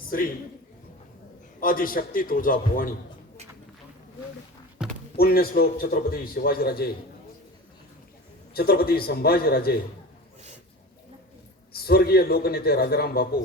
श्री आदिशक्ती तुळजा भवानी. पुण्यश्लोक छत्रपती शिवाजीराजे, छत्रपती संभाजीराजे, स्वर्गीय लोकनेते राजाराम बापू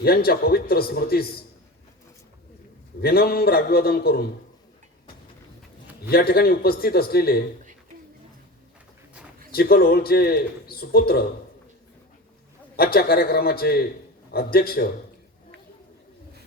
यांच्या पवित्र स्मृतीस विनम्र अभिवादन करून या ठिकाणी उपस्थित असलेले चिखलहोळचे सुपुत्र, आजच्या कार्यक्रमाचे अध्यक्ष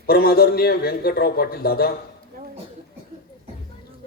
परमादरणीय व्यंकटराव पाटील दादा,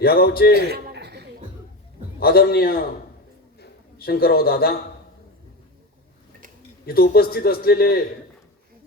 या गावचे आदरणीय शंकरराव दादा, इथे उपस्थित असलेले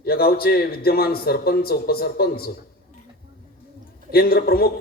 या गावचे विद्यमान सरपंच, उपसरपंच, केंद्र प्रमुख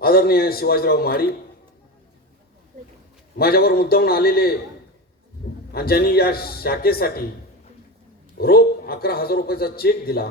आदरणीय शिवाजीराव माळी, माझ्यावर मुद्दामून आलेले आणि ज्यांनी या शाखेसाठी रोख 11,000 रुपयाचा चेक दिला,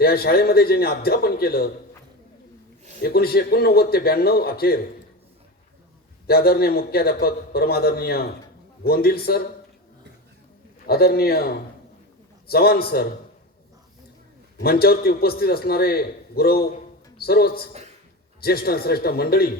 त्या शाळेमध्ये ज्यांनी अध्यापन केलं 1989 ते 92 अखेर, ते आदरणीय मुख्याध्यापक परमादरणीय गोंदिल सर, आदरणीय चव्हाण सर, मंचावरती उपस्थित असणारे गुरव, सर्वच ज्येष्ठ आणि श्रेष्ठ मंडळी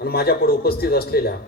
आणि माझ्या पुढे उपस्थित असलेल्या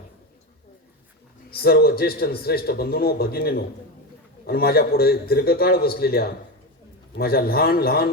सर्व ज्येष्ठ आणि श्रेष्ठ बंधूंनो, भगिनींनो आणि माझ्या पुढे दीर्घकाळ बसलेल्या माझ्या लहान लहान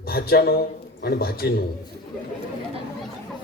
भाच्यानो आणि भाचींनो.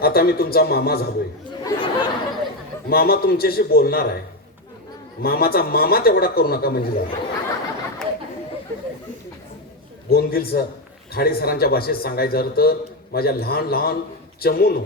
आता मी तुमचा मामा झालोय. मामा तुमच्याशी बोलणार आहे. मामाचा मामा तेवढा करू नका म्हणजे झालं. गोंदिल सर, खाडे सरांच्या भाषेत सांगायचं तर माझ्या लहान लहान चमूनो.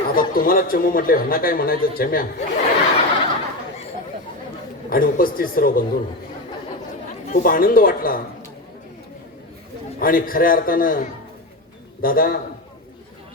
आता तुम्हाला चमू म्हटले, ह्यांना काय म्हणायचं, चम्या. आणि उपस्थित सर्व बंधूंनो, खूप आनंद वाटला आणि खऱ्या अर्थानं दादा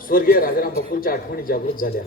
स्वर्गीय राजाराम बापूंच्या आठवणी जागृत झाल्या.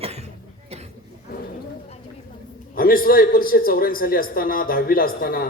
आम्ही सुद्धा 1984 साली असताना, 10वीला असताना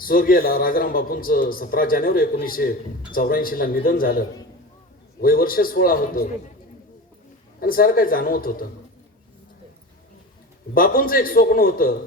स्वर्गीय राजाराम बापूंचं 17 जानेवारी 1984 ला निधन झालं. वय वर्ष 16 होतं आणि सारं काही जाणवत होतं. बापूंचं एक स्वप्न होतं,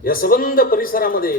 या संबंध परिसरामध्ये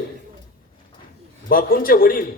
बापूंचे वडील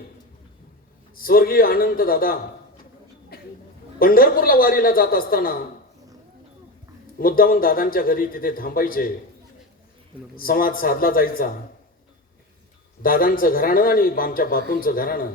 स्वर्गीय अनंत दादा पंढरपूरला वारीला जात असताना मुद्दामून दादांच्या घरी तिथे थांबायचे, संवाद साधला जायचा. दादांचं घराणं आणि आमच्या बापूंचं घराणं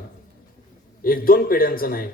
1-2 पिढ्यांचं नाही,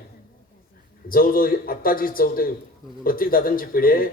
जवळजवळ आता जी प्रत्येक दादांची पिढी आहे,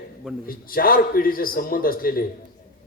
ही 4 पिढीचे संबंध असलेले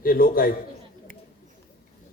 हे लोक आहेत.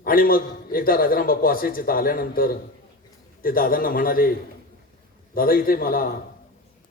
आणि मग एकदा राजाराम बापू असेच इथं आल्यानंतर ते दादांना म्हणाले, दादा इथे मला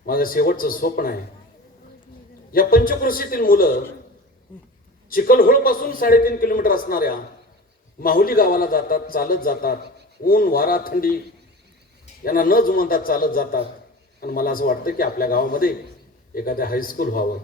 माझं शेवटचं स्वप्न आहे. या पंचक्रोशीतील मुलं चिखलहोळ पासून 3.5 किलोमीटर असणाऱ्या माहुली गावाला जातात, चालत जातात. ऊन, वारा, थंडी यांना न जुमानता चालत जातात. आणि मला असं वाटतं की आपल्या गावामध्ये एखाद्या हायस्कूल व्हावं.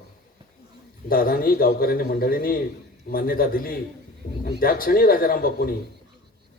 दादांनी, गावकऱ्यांनी, मंडळींनी मान्यता दिली आणि त्या क्षणी राजाराम बापूंनी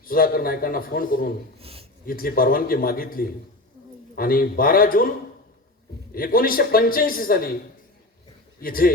सुधाकर नायकांना फोन करून इथली परवानगी मागितली आणि 12 जून 1985 साली इथे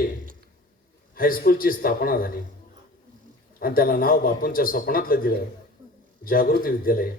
हायस्कूलची स्थापना झाली आणि त्याला नाव बापूंच्या स्वप्नातलं दिलं, जागृती विद्यालय.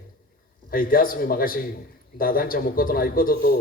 हा इतिहास मी मगाशी दादांच्या मुखातून ऐकत होतो,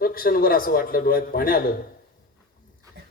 तर क्षणभर असं वाटलं, डोळ्यात पाणी आलं.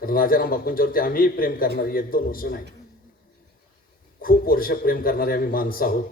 कारण राजाराम बापूंच्यावरती आम्ही प्रेम करणारी 1-2 वर्ष नाही, खूप वर्ष प्रेम करणारे आम्ही माणसं आहोत.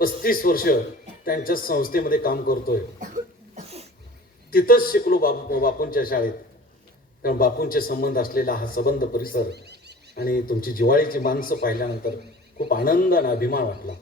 35 वर्ष त्यांच्या संस्थेमध्ये काम करतोय. तिथंच शिकलो बापूंच्या शाळेत. कारण बापूंचे संबंध असलेला हा संबंध परिसर आणि तुमची जिव्हाळीची माणसं पाहिल्यानंतर खूप आनंद आणि अभिमान वाटला.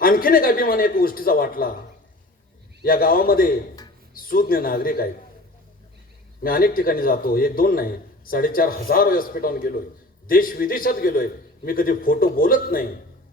आणखीन एक अभिमान एक गोष्टीचा वाटला, या गावामध्ये सुज्ञ नागरिक आहेत. मी अनेक ठिकाणी जातो, 1-2 नाही, 4,500 व्यासपीठावर गेलोय, देश विदेशात गेलोय. मी कधी फोटो बोलत नाही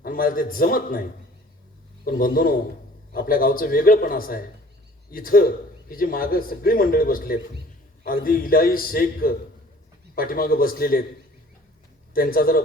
आणि मला ते जमत नाही. पण बंधूंनो, आपल्या गावचं वेगळंपण असं आहे, इथं ही जी मागं सगळी मंडळी बसलेत, अगदी इलाही शेख पाठीमागं बसलेले आहेत. त्यांचा जर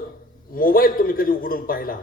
मोबाईल तुम्ही कधी उघडून पाहिला,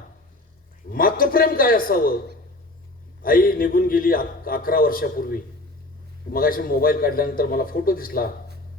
मागचं प्रेम काय असावं. आई निघून गेली 11 वर्षापूर्वी. मग अशी मोबाईल काढल्यानंतर मला फोटो दिसला.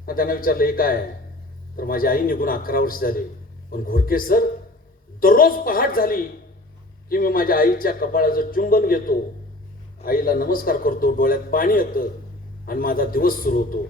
त्यांना विचारलं, हे काय आहे? तर माझी आई निघून 11 वर्ष झाली. पण घोडके सर दररोज पहाट झाली की मी माझ्या आईच्या कपाळाचं चुंबन घेतो, आईला नमस्कार करतो, डोळ्यात पाणी येतं आणि माझा दिवस सुरू होतो.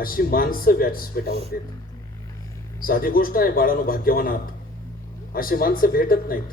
अशी माणसं व्यासपीठावर येतात. साधी गोष्ट आहे बाळानो, भाग्यवान आहात. अशी माणसं भेटत नाहीत.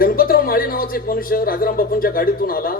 गणपतराव माळी नावाचा एक मनुष्य राजाराम बापूंच्या गाडीतून आला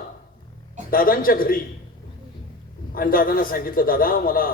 दादांच्या घरी आणि दादांना सांगितलं, दादा मला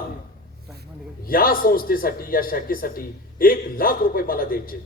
या संस्थेसाठी, या शाखेसाठी 1,00,000 रुपये मला द्यायचे.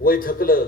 वय थकलं,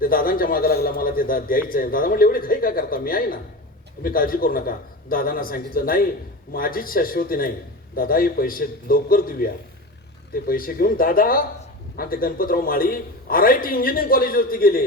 ते दादांच्या मागे लागला, मला ते द्यायचं आहे. दादा म्हणले, एवढी घाई काय करता, मी आहे ना, तुम्ही काळजी करू नका. दादांना सांगितलं, नाही माझीच शाश्वती नाही दादा, हे पैसे लवकर देऊया. ते पैसे घेऊन दादा आणि ते गणपतराव माळी RIT इंजिनिअरिंग कॉलेजवरती गेले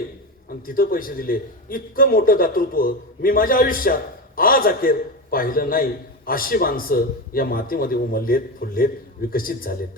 आणि तिथं पैसे दिले. इतकं मोठं दातृत्व मी माझ्या आयुष्यात आज अखेर पाहिलं नाही. अशी माणसं या मातीमध्ये उमललेत, फुललेत, विकसित झालेत.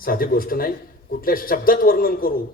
साधी गोष्ट नाही, कुठल्या शब्दात वर्णन करू.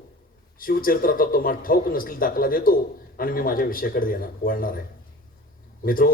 शिवचरित्रात तुम्हाला ठाऊक नसलेला दाखला देतो आणि मी माझ्या विषयाकडे वळणार आहे. मित्रो,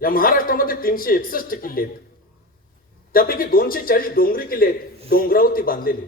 या महाराष्ट्रामध्ये 361 किल्ले आहेत. त्यापैकी 240 डोंगरी किल्ले आहेत, डोंगरावरती बांधलेले.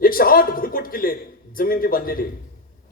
108 भुईकोट किल्ले आहेत, जमिनीवरती बांधलेले.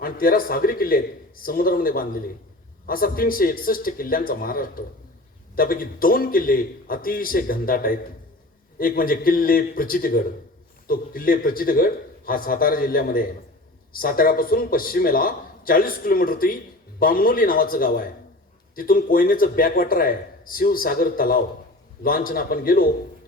आणि 13 सागरी किल्ले आहेत, समुद्रामध्ये बांधलेले. असा 361 किल्ल्यांचा महाराष्ट्र. त्यापैकी 2 किल्ले अतिशय घनदाट आहेत. एक म्हणजे किल्ले प्रचितगड. तो किल्ले प्रचितगड हा सातारा जिल्ह्यामध्ये आहे. साताऱ्यापासून पश्चिमेला 40 किलोमीटर बामणोली नावाचं गाव आहे. तिथून कोयनेचं बॅकवॉटर आहे, शिवसागर तलाव. लॉन्चनं आपण गेलो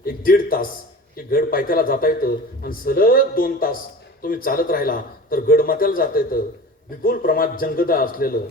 1-1.5 तास की गड पायथ्याला जाता येतं आणि सलग 2 तास तुम्ही चालत राहिला तर गडमाथ्याला जाता येतं. विपुल प्रमाणात जंगदा असलेलं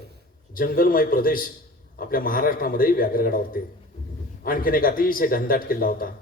जंगलमय प्रदेश आपल्या महाराष्ट्रामध्ये व्याघ्रगडावरती. आणखीन एक अतिशय घनदाट किल्ला होता.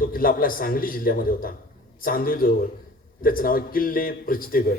तो किल्ला आपल्या सांगली जिल्ह्यामध्ये होता, चांदोलीजवळ. त्याचं नाव आहे किल्ले प्रचितगड.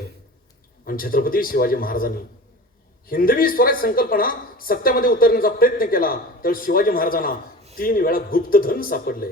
आणि छत्रपती शिवाजी महाराजांनी हिंदवी स्वराज संकल्पना सत्यामध्ये उतरण्याचा प्रयत्न केला तर शिवाजी महाराजांना 3 वेळा गुप्तधन सापडले.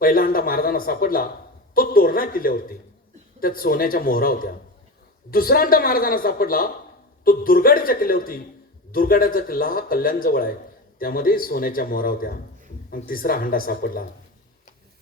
पहिला हंडा महाराजांना सापडला तो तोरणा किल्ल्यावरती, त्यात सोन्याच्या मोहरा होत्या. दुसरा हंडा महाराजांना सापडला तो दुर्गाडीच्या किल्ल्यावरती. दुर्गाड्याचा किल्ला हा कल्याणजवळ आहे, त्यामध्ये सोन्याच्या मोहरा होत्या. आणि तिसरा हंडा सापडला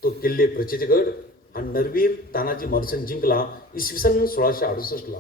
तो किल्ले प्रचितगड आणि नरवीर तानाजी मालुसरे जिंकला इसवी सन 1668ला.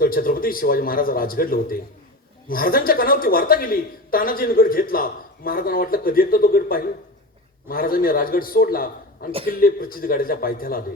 तर छत्रपती शिवाजी महाराज राजगडले होते. महाराजांच्या कानावरती वार्ता गेली, तानाजीने गड घेतला. महाराजांना वाटलं कधी एकदा तो गड पाहिजे. महाराजांनी राजगड सोडला आणि किल्ले प्रचितगडाच्या पायथ्याला आले.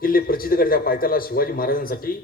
किल्ले प्रचितगडाच्या पायथ्याला शिवाजी महाराजांसाठी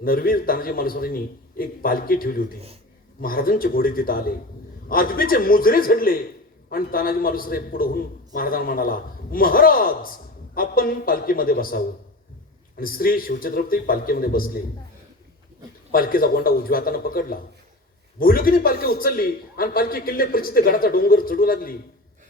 नरवीर तानाजी मालुसरेंनी एक पालखी ठेवली होती. महाराजांचे घोडे तिथं आले, आदबीचे मुजरे झडले आणि तानाजी मालुसरे पुढे होऊन महाराजांना म्हणाला, महाराज आपण पालखीमध्ये बसावं. आणि श्री शिवछत्रपती पालखीमध्ये बसले. पालखीचा गोंडा उजव्या हाताने पकडला. भुईलुकीने पालखी उचलली आणि पालखी किल्ले प्रचितगडाचा डोंगर चढू लागली.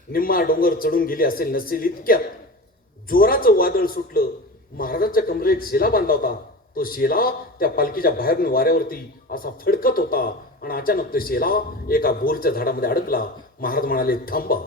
निम्मा डोंगर चढून गेली असेल नसेल इतक्यात जोराचं वादळ सुटलं. महाराजांच्या कमरेला एक शेला बांधला होता. तो शेला त्या पालखीच्या बाहेरून वाऱ्यावरती असा फडकत होता आणि अचानक तो शेला एका बोरच्या झाडामध्ये अडकला. महाराज म्हणाले, थांबा.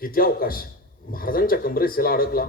किती अवकाश. महाराजांच्या कमरेत शेला अडकला.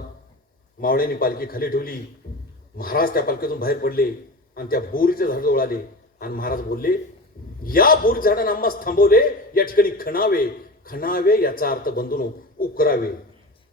मावळ्यांनी पालखी खाली ठेवली. महाराज त्या पालखीतून बाहेर पडले आणि त्या बोरीच्या झाडाजवळ आले आणि महाराज बोलले, या बोरी झाडाने आम्हास थांबवले, या ठिकाणी खणावे. खणावे याचा अर्थ बंधून उकरावे.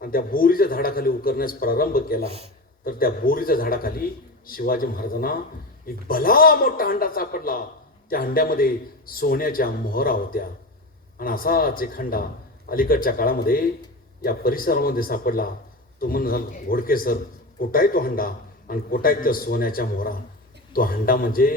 आणि त्या बोरीच्या झाडाखाली उकरण्यास प्रारंभ केला तर त्या बोरीच्या झाडाखाली शिवाजी महाराजांना एक भला मोठा हंडा सापडला. त्या हंड्यामध्ये सोन्याच्या मोहरा होत्या. आणि असाच एक हंडा अलीकडच्या काळामध्ये या परिसरामध्ये सापडला. तो म्हणाल, घोडके सर, कुठं आहे तो हंडा आणि कुठं आहे त्या सोन्याच्या मोहरा? तो हंडा म्हणजे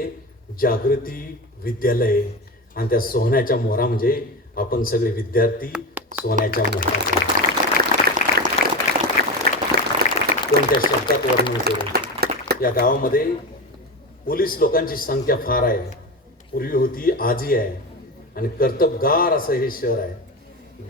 जागृती विद्यालय आणि त्या सोन्याच्या मोहरा म्हणजे आपण सगळे विद्यार्थी सोन्याच्या मोहरा. कोणत्या शब्दात वर्णन करू? या गावामध्ये पोलीस लोकांची संख्या फार आहे. पूर्वी होती, आजही आहे. आणि कर्तबगार असं हे शहर आहे,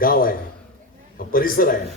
गाव आहे, परिसर आहे.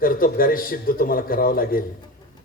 कर्तबगारी सिद्ध तुम्हाला करावं लागेल.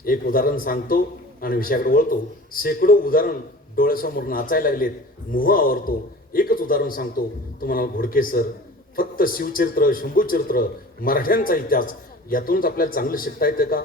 एक उदाहरण सांगतो आणि विषयाकडे वळतो. शेकडो उदाहरण डोळ्यासमोर नाचायला लागलेत, मोह आवरतो. एकच उदाहरण सांगतो तुम्हाला, घोडके सर. फक्त शिवचरित्र, शंभूचरित्र, मराठ्यांचा इतिहास यातूनच आपल्याला चांगलं शिकता येतं का?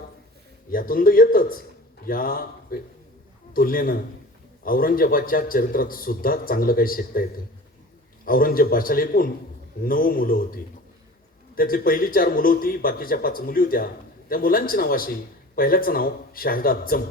यातून तर येतच. या तुलनेनं औरंगजेबाच्या चरित्रात सुद्धा चांगलं काही शिकता येतं. औरंगजेब बादशाला एकूण 9 मुलं होती. त्यातली पहिली 4 मुलं होती, बाकीच्या 5 मुली होत्या. त्या मुलांची नाव अशी, पहिल्याचं नाव शाहिदा जम,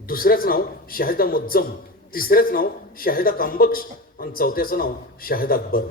दुसऱ्याचं नाव शाहिदा मुज्जम, तिसऱ्याचं नाव शाहिदा कांबक्ष आणि चौथ्याचं नाव शाहिद अकबर.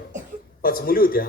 5 मुली होत्या.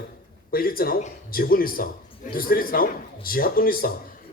पहिलीचं नाव झेबुनिसा, दुसरीच नाव जिहातुनिसा,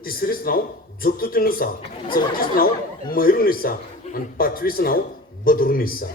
तिसरीच नाव जुतुतुनिसा, चौथीच नाव महिरुनिसा आणि 5वीचं नाव बदरुनिसा.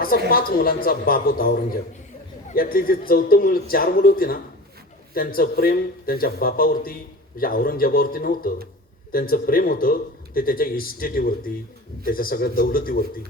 असा 5 मुलांचा बाप होता औरंगजेब. यातली जे 4 मुलं होती ना, त्यांचं प्रेम त्यांच्या बापावरती म्हणजे औरंगजेबावरती नव्हतं. त्यांचं प्रेम होतं ते त्याच्या इस्टेटीवरती, त्याच्या सगळ्या दौलतीवरती.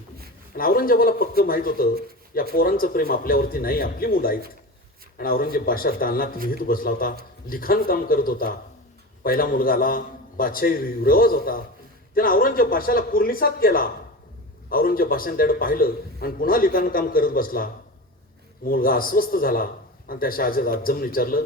आणि औरंगजेबाला पक्क माहीत होतं या पोरांचं प्रेम आपल्यावरती नाही, आपली मुलं आहेत. आणि औरंगजेब बादशाह दालनात लिहित बसला होता, लिखाण काम करत होता. पहिला मुलगा आला, बादशाही रिवाज होता. त्यानं औरंगजेब बादशाहला कुर्निसात केला. औरंगजेब बादशाहने त्याकडे पाहिलं आणि पुन्हा लिखाण काम करत बसला. मुलगा अस्वस्थ झाला आणि त्या शहाजाद आजम विचारलं,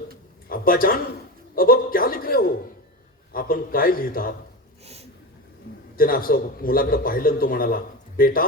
अब्बाजान अब क्या लिख रहे हो, आपण काय लिहित आहात? त्यानं असं मुलाकडे पाहिलं आणि तो म्हणाला, बेटा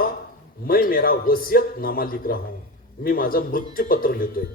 मैं मेरा वसियत नामा लिख रहा हूं, मी माझं मृत्यूपत्र लिहितोय.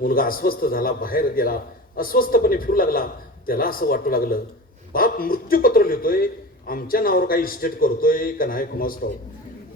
मुलगा अस्वस्थ झाला, बाहेर गेला, अस्वस्थपणे फिरू लागला. त्याला असं वाटू लागलं, बाप मृत्यूपत्र लिहितोय, आमच्या नावावर काही इस्टेट करतोय का नाही कुणास ठाऊक.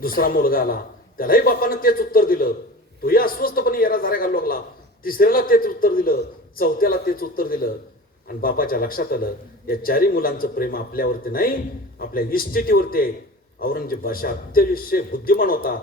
दुसरा मुलगा आला, त्यालाही बापानं तेच उत्तर दिलं. तोही अस्वस्थपणे येरा-झाऱ्या घालू लागला. तिसऱ्याला तेच उत्तर दिलं, चौथ्याला तेच उत्तर दिलं. आणि बापाच्या लक्षात आलं, या 4ही मुलांचं प्रेम आपल्यावरती नाही, आपल्या इस्टेटीवरती आहे. औरंगजेब बादशाह अतिशय बुद्धिमान होता.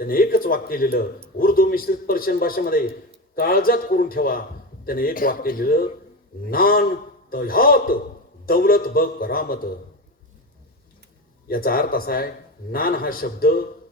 त्याने एकच वाक्य लिहिलं, उर्दू मिश्रित पर्शियन भाषेमध्ये, काळजात करून ठेवा. त्याने एक वाक्य लिहिलं, नान तह्यात दौलत ब करामत. याचा अर्थ असा आहे, नान हा शब्द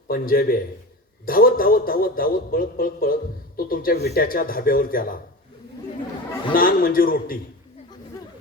पंजाबी आहे. धावत धावत धावत धावत पळत पळत पळत तो तुमच्या विट्याच्या धाब्यावरती आला. नान म्हणजे रोटी,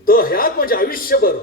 तह्यात म्हणजे आयुष्यभर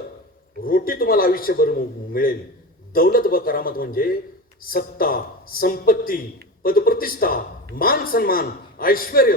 रोटी तुम्हाला आयुष्यभर मिळेल. दौलत व करामत म्हणजे सत्ता, संपत्ती, पदप्रतिष्ठा, मान सन्मान, ऐश्वर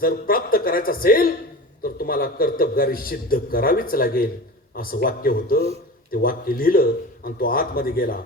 जर प्राप्त करायचं असेल तर तुम्हाला कर्तबगारी सिद्ध करावीच लागेल, असं वाक्य होतं. ते वाक्य लिहिलं आणि तो आतमध्ये गेला.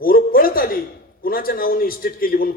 पोरं पळत आली, कुणाच्या नावाने इस्टेट केली म्हणून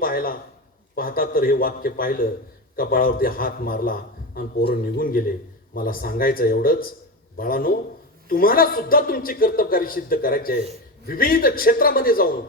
पाहता तर हे वाक्य पाहिलं, कपाळावरती हात मारला आणि पोरं निघून गेले. मला सांगायचं एवढंच, बाळानो, तुम्हाला सुद्धा तुमची कर्तबगारी सिद्ध करायची आहे. विविध क्षेत्रामध्ये जाऊन,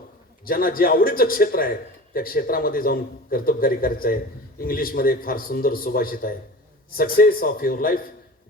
ज्यांना जे आवडीचं क्षेत्र आहे त्या क्षेत्रामध्ये जाऊन कर्तबगारी करायचं आहे. इंग्लिशमध्ये एक फार सुंदर सुभाषित आहे, success of your life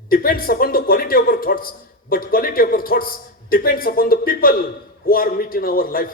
depends upon the quality of your thoughts, but quality of your thoughts depends upon the people who are meet in our life.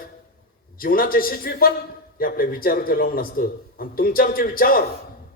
जीवनाचे यशस्वीपण हे आपल्या विचारावर लावून असतं. आणि तुमचे आमचे विचार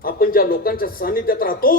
आपण ज्या लोकांच्या सानिध्यात राहतो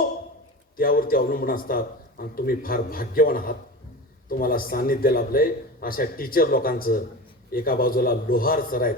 त्यावरती अवलंबून असतात. आणि तुम्ही फार भाग्यवान आहात, तुम्हाला सानिध्य लाभलंय अशा टीचर लोकांचं. एका बाजूला लोहार सर आहेत,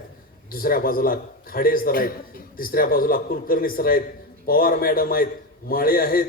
दुसऱ्या बाजूला खाडे सर आहेत, तिसऱ्या बाजूला कुलकर्णी सर आहेत, पवार मॅडम आहेत, माळे आहेत,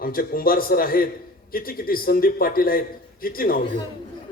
आमचे कुंभार सर आहेत, किती किती संदीप पाटील आहेत, किती नाव घेऊ.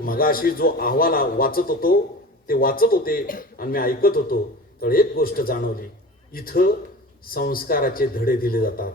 मगाशी जो अहवाल वाचत होतो ते वाचत होते आणि मी ऐकत होतो तर एक गोष्ट जाणवली, इथं संस्काराचे धडे दिले जातात.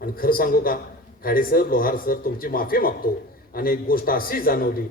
आणि खरं सांगू का खाडे सर, लोहार सर, तुमची माफी मागतो. आणि एक गोष्ट अशी जाणवली,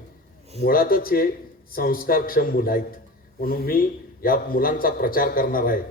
मुळातच हे संस्कारक्षम मुलं आहेत म्हणून मी या मुलांचा प्रचार करणार आहे.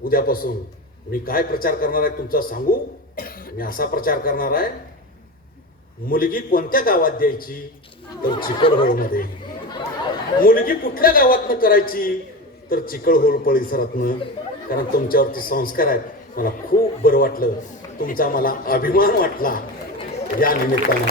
उद्यापासून मी काय प्रचार करणार आहे तुमचा सांगू? मी असा प्रचार करणार आहे, मुलगी कोणत्या गावात द्यायची तर चिकलहोळमध्ये, मुलगी कुठल्या गावातनं करायची तर चिकलहोळ परिसरातनं. कारण तुमच्यावरती संस्कार आहेत. मला खूप बरं वाटलं, तुमचा मला अभिमान वाटला या निमित्तानं,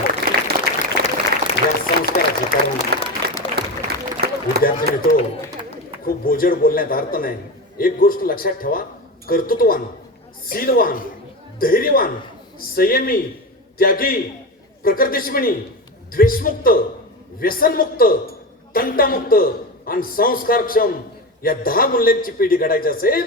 या संस्काराचं. कारण विद्यार्थी मित्र, खूप बोजड बोलण्यात अर्थ नाही. एक गोष्ट लक्षात ठेवा, कर्तृत्ववान, शीलवान, धैर्यवान, संयमी, त्यागी, प्रकृतिशमनी, द्वेषमुक्त, व्यसनमुक्त, तंटामुक्त आणि संस्कारक्षम या 10 मूल्यांची पिढी घडायची असेल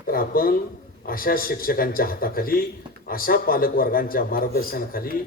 तर आपण अशा शिक्षकांच्या हाताखाली, अशा पालकवर्गांच्या मार्गदर्शनाखाली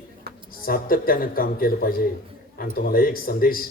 सातत्यानं काम केलं पाहिजे. आणि तुम्हाला एक संदेश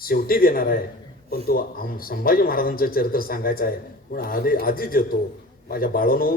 शेवटी देणार आहे, पण तो संभाजी महाराजांचं चरित्र सांगायचं आहे म्हणून आधी देतो. माझ्या बाळांनो,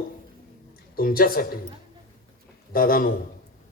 तुमच्यासाठी, दादानो,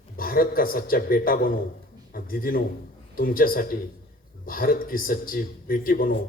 भारत का सच्चा बेटा बनो, आणि दीदीनो तुमच्यासाठी भारत की सच्ची बेटी बनो.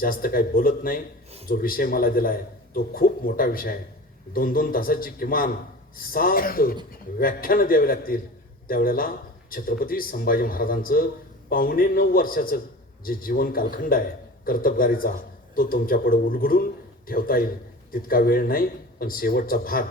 जास्त काही बोलत नाही. जो विषय मला दिलाय तो खूप मोठा विषय आहे. 2-2 तासाची किमान 7 व्याख्यानं द्यावी लागतील. त्यावेळेला छत्रपती संभाजी महाराजांचं 9.25 वर्षाचं जे जीवन कालखंड आहे कर्तबगारीचा, तो तुमच्यापुढे उलगडून ठेवता येईल तितका वेळ नाही. पण शेवटचा भाग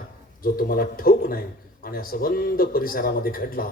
जो तुम्हाला ठाऊक नाही आणि असं बंद परिसरामध्ये घडला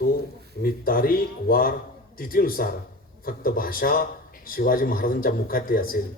तो मी तारीख वार तिथीनुसार फक्त भाषा शिवाजी महाराजांच्या मुखातली असेल.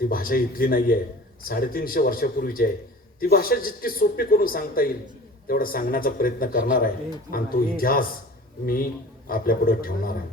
ती भाषा इथली नाही आहे, 350 वर्षापूर्वीची आहे. ती भाषा जितकी सोपी करून सांगता येईल तेवढा सांगण्याचा प्रयत्न करणार आहे आणि तो इतिहास मी आपल्यापुढे ठेवणार आहे.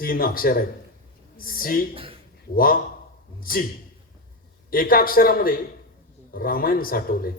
3 अक्षर आहेत, सी वा जी. एका अक्षरामध्ये रामायण साठवले,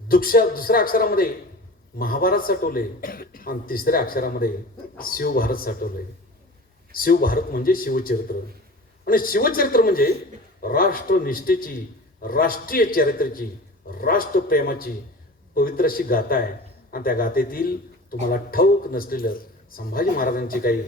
दुसऱ्या अक्षरामध्ये महाभारत साठवले आणि तिसऱ्या अक्षरामध्ये शिवभारत साठवले. शिवभारत म्हणजे शिवचरित्र आणि शिवचरित्र म्हणजे राष्ट्रनिष्ठेची, राष्ट्रीय चरित्रेची, राष्ट्रप्रेमाची पवित्र अशी गाथा आहे. आणि त्या गाथेतील तुम्हाला ठाऊक नसलेलं संभाजी महाराजांची काही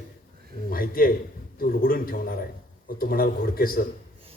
माहिती आहे ती उलगडून ठेवणार आहे. मग तो म्हणाल घोडके सर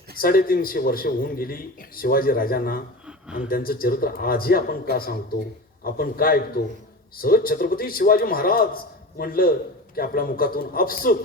350 वर्ष होऊन गेली शिवाजी राजांना आणि त्यांचं चरित्र आजही आपण का सांगतो, आपण का ऐकतो? सहज छत्रपती शिवाजी महाराज म्हटलं की आपल्या मुखातून आपसूक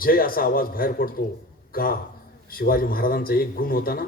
जय असा आवाज बाहेर पडतो. का? शिवाजी महाराजांचा एक गुण होता ना,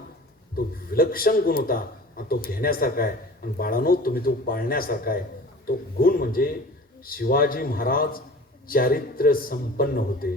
तो विलक्षण गुण होता आणि तो घेण्यासारखा आहे आणि बाळांनो तुम्ही तो पाळण्यासारखा आहे. तो गुण म्हणजे शिवाजी महाराज चारित्र्य संपन्न होते.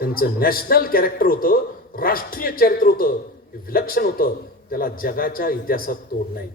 त्यांचं नॅशनल कॅरेक्टर होतं, राष्ट्रीय चरित्र होतं, विलक्षण होतं. त्याला जगाच्या इतिहासात तोड नाही.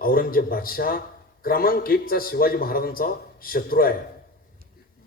औरंगजेब बादशाह क्रमांक 1चा शिवाजी महाराजांचा शत्रू आहे.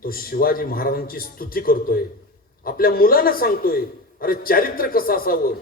तो शिवाजी महाराजांची स्तुती करतोय, आपल्या मुलांना सांगतोय अरे चारित्र्य कसं असावं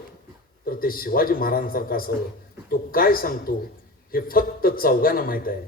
तर ते शिवाजी महाराजांसारखं असावं. तो काय सांगतो हे फक्त चौघांना माहित आहे.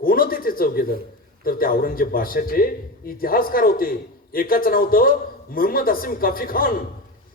कोण होते ते चौघेजण? तर ते औरंगजेब बादशाहचे इतिहासकार होते. एकाचं नाव होतं मोहम्मद हसीम काफी खान,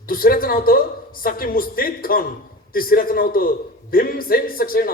दुसऱ्याचं नाव होतं साकी मुस्तैद खान, तिसऱ्याचं नाव होतं भीमसेन सक्सेना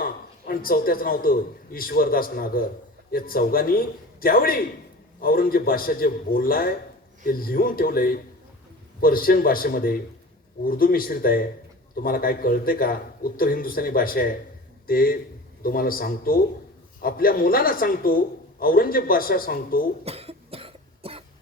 आणि चौथ्याचं नाव होतं ईश्वरदास नागर. या चौघांनी त्यावेळी औरंगजेब बादशाह जे बोललाय ते लिहून ठेवलंय पर्शियन भाषेमध्ये, उर्दू मिश्रित आहे. तुम्हाला काय कळते का? उत्तर हिंदुस्थानी भाषा आहे. ते तुम्हाला सांगतो, आपल्या मुलांना सांगतो, औरंगजेब बादशाह सांगतो.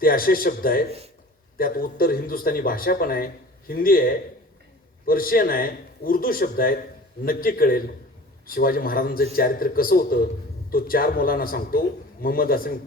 ते असे शब्द आहेत, त्यात उत्तर हिंदुस्थानी भाषा पण आहे, हिंदी आहे, पर्शियन आहे, उर्दू शब्द आहेत. नक्की कळेल शिवाजी महाराजांचं चारित्र्य कसं होतं. तो 4 मुलांना सांगतो, मोहम्मद हसन,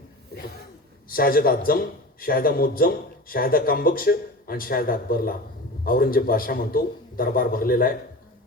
शाहजादा आजम, शाहिदा मोज्जम, शाहिदा कांबक्ष आणि शाहिदा अकबरला. औरंगजेब बादशाह म्हणतो दरबार भरलेला आहे,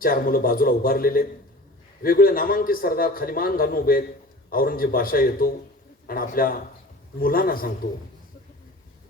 4 मुलं बाजूला उभारलेले आहेत, वेगवेगळे नामांकित सरदार खाली मान घालून उभे आहेत. औरंगजेब बादशाह येतो आणि आपल्या मुलांना सांगतो,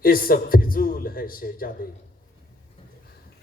ये सब फिजूल है शहजादे,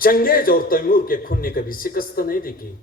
चंगेज और तैमूर के खून ने कभी शिकस्त नहीं देखी,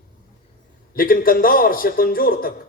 लेकिन कंधार से तंजौर तक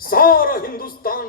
सारा हिंदुस्तान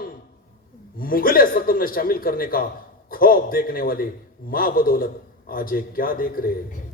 मुगल सल्तनत में शामिल करने का ख्वाब देखने वाले मां बदौलत आज ये क्या देख रहे हैं?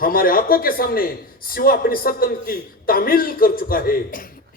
हमारे आंखों के सामने सिवा अपनी सल्तनत की तामील कर चुका है.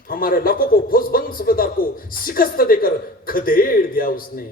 हमारे लाखों को फौजबंद सूबेदार को शिकस्त देकर खदेड़ दिया उसने.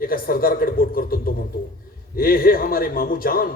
एका सरदाराकडे बोट करतो तो म्हणतो, ये है हमारे मामू जान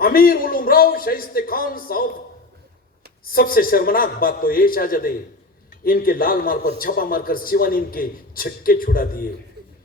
अमीर उल उमराव शाइस्ते खान साहब. सबसे शर्मनाक बात तो ये शाहजादे, इनके लाल माल पर छापा मारकर सिवा ने इनके छक्के छुड़ा दिए.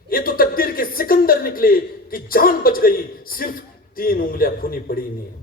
ये तो तकदीर के सिकंदर निकले कि जान बच गई, सिर्फ 3 उंगलियां खूनी पड़ी इन्हें.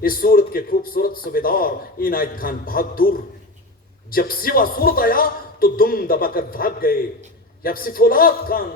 इस सूरत के खूबसूरत सूबेदार इनायत खान बहादुर जब सिवा सूरत आया तो दुम दबाकर भाग गए. जब सिफोलात खान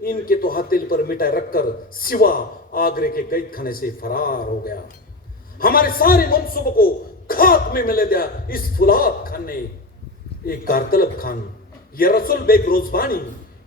इनके तो हथेली पर मिठाई रखकर सिवा आगरे के कैद खाने से फरार हो गया. हमारे सारे मंसूबों को खाक में मिला दिया इस फुलात खान ने. एक कारतलब खान, ये रसूल बेग रोजबानी,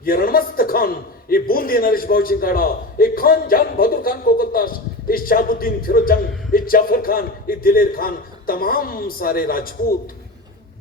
ये रणमस्त खान, ये बूंदी नरेश भाऊ चिंकाड़ा, ये खान जान बहादुर खान कोकलताश, ये शाहबुद्दीन फिरोज जंग, ये जाफर खान, ये दिलेर खान, तमाम सारे राजपूत,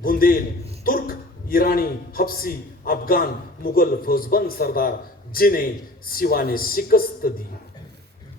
बुंदेल, तुर्क, ईरानी, हफ्सी, अफगान, मुगल फौजबंद सरदार जिन्हें सिवा ने शिकस्त दी.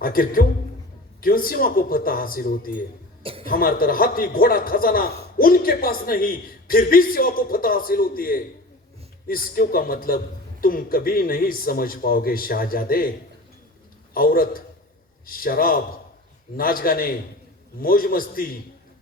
आखिर क्यों? क्यों सिवा को फतह हासिल होती है? हमारे तरह हाथी घोड़ा खजाना उनके पास नहीं, फिर भी सिवा को फतह हासिल होती है. इस क्यों का मतलब तुम कभी नहीं समझ पाओगे शाहजादे. औरत, शराब, नाच गाने, मौज मस्ती,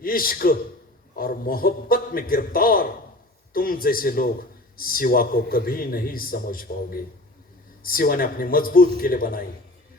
इश्क और मोहब्बत में गिरफ्तार तुम जैसे लोग सिवा को कभी नहीं समझ पाओगे. सिवा ने अपने मजबूत किले बनाए,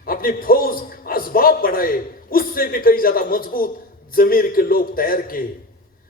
अपनी फौज असबाब बढ़ाए उससे भी कई ज्यादा मजबूत जमीर के लोग तैयार किए।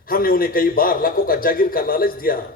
हमने उन्हें कई बार लाखों का जागीर का लालच दिया,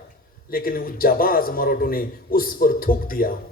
लेकिन उस जाबाज मराठों ने उस पर थूक दिया।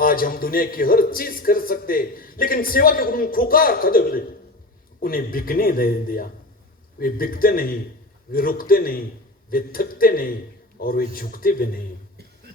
आज हम दुनिया की हर चीज कर सकते, लेकिन सेवा के गुरु खुकार खदबले उन्हें बिकने नहीं दिया। वे बिकते नहीं, वे रुकते नहीं, वे थकते नहीं और वे झुकते भी नहीं।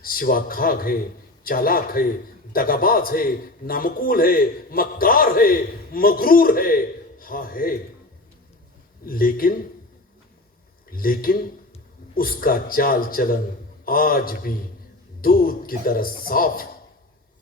शिवा खाग है, चालाक है, दगाबाज है, नामकूल है, मक्कार है, मगरूर है, हाँ है, लेकिन उसका चाल चलन आज भी दूध की तरह साफ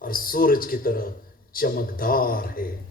और सूरज की तरह चमकदार है।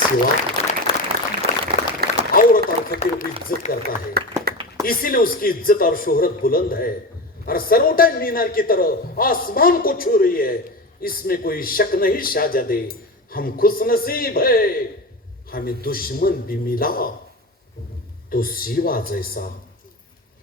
शिवा औरत और फकीर की इज्जत करता है, इसीलिए उसकी इज्जत और शोहरत बुलंद है और सर्वोदय मीनार की तरह आसमान को छू रही है। इसमें कोई शक नहीं शाहजादे, हम खुशनसीब है, हमें दुश्मन भी मिला तो शिवा जैसा।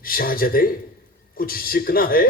शाहजादे, कुछ सीखना है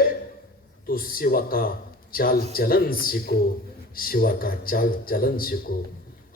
तो शिवा का चाल चलन सीखो, शिवा का चाल चलन सीखो।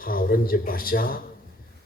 हा औरंगजेब बादशाह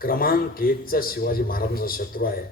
क्रमांक 1चा शिवाजी महाराजांचा शत्रू आहे।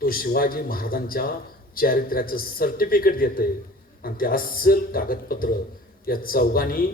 तो शिवाजी महाराजांच्या चारित्र्याचं सर्टिफिकेट देतोय आणि ते अस्सल कागदपत्र या चौघांनी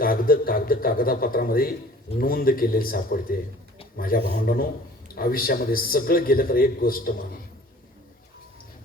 कागदपत्रामध्ये नोंद केलेली सापडते। माझ्या भावंडांनो, आयुष्यामध्ये सगळं गेलं तर एक गोष्ट माना,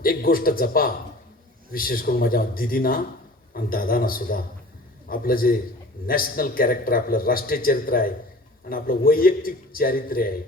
एक गोष्ट जपा, विशेष करून माझ्या दीदीना आणि दादांना सुद्धा। आपलं जे नॅशनल कॅरेक्टर, आपलं राष्ट्रीय चरित्र आहे आणि आपलं वैयक्तिक चारित्र्य आहे,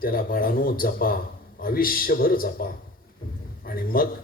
त्याला बाळांनो जपा, आयुष्यभर जपा। आणि मग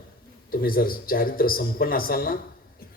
तुम्ही जर चारित्र्य संपन्न असाल ना,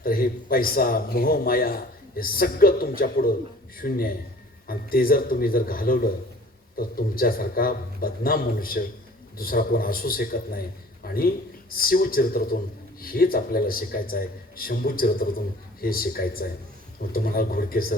तर हे पैसा, मोह, माया हे सगळं तुमच्या पुढं शून्य आहे। आणि ते जर तुम्ही जर घालवलं तर तुमच्यासारखा बदनाम मनुष्य दुसरा कोण असू शकत नाही। आणि शिवचरित्रातून हेच आपल्याला शिकायचं आहे, शंभू चरित्रातून हे शिकायचं आहे। मग तुम्हाला घोडके सर,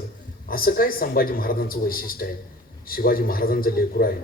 असं काय संभाजी महाराजांचं वैशिष्ट्य आहे? शिवाजी महाराजांचं लेकरू आहे,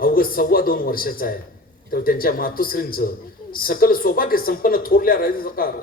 अवघं 2.25 वर्षाचं आहे, तर त्यांच्या मातोश्रींचं सकल सौभाग्य संपन्न थोरल्या राजकार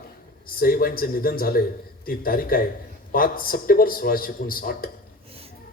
सईबाईंचं निधन झालंय। ती तारीख आहे 5 सप्टेंबर 1659।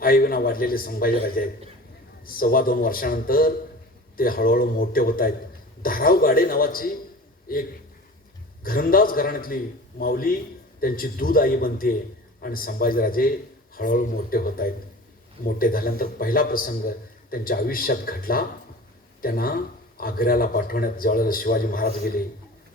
आईविना वाढलेले संभाजीराजे आहेत। 2.25 वर्षानंतर ते हळूहळू मोठे होत आहेत। धाराव गाडे नावाची एक घरंदाज घराण्यातली माऊली त्यांची दूध आई बनते आणि संभाजीराजे हळूहळू मोठे होत आहेत। मोठे झाल्यानंतर पहिला प्रसंग त्यांच्या आयुष्यात घडला। त्यांना आग्र्याला पाठवण्यात ज्यावेळेला शिवाजी महाराज गेले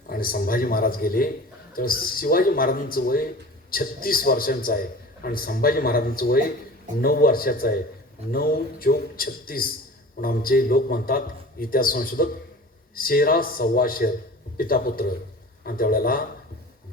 आणि संभाजी महाराज गेले, तर शिवाजी महाराजांचं वय 36 वर्षांचं आहे आणि संभाजी महाराजांचं वय 9 वर्षाचं आहे। 9 + 36 म्हणून आमचे लोक म्हणतात, इतिहास संशोधक, शेरा सव्वा शेर, पिता पुत्र। आणि त्यावेळेला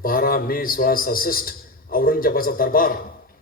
12 मे 1666 औरंगजेबाचा दरबार,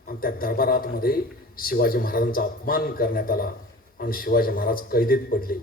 आणि त्या दरबारामध्ये शिवाजी महाराजांचा अपमान करण्यात आला आणि शिवाजी महाराज कैदेत पडले।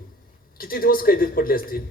किती दिवस कैदेत पडले असतील?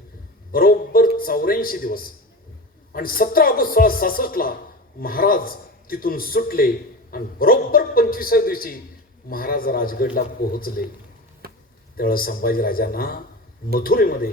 बरोबर 84 दिवस। आणि 17 ऑगस्ट 1666 महाराज तिथून सुटले आणि बरोबर 25व्या दिवशी महाराज राजगडला पोहोचले। त्यावेळेस संभाजीराजांना मथुरेमध्ये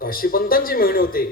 काशीपंतांची मेहणे होते,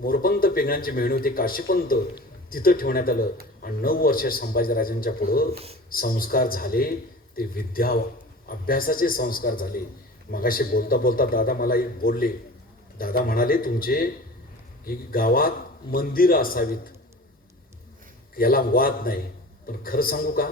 मोरपंत पेंगणांची मेहणे होते, काशीपंत तिथं ठेवण्यात आलं। आणि 9 वर्ष संभाजीराजांच्या पुढं संस्कार झाले, ते विद्या अभ्यासाचे संस्कार झाले। मगाशी बोलता बोलता दादा मला एक बोलले, दादा म्हणाले तुमचे की गावात मंदिरं असावीत, याला वाद नाही, पण खरं सांगू का,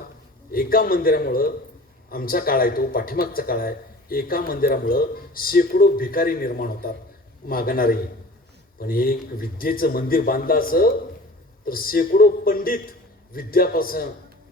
एका मंदिरामुळं, आमचा काळ आहे तो पाठीमागचा काळ आहे, एका मंदिरामुळं शेकडो भिकारी निर्माण होतात मागणारे। पण एक विद्येचं मंदिर बांधलं असं तर शेकडो पंडित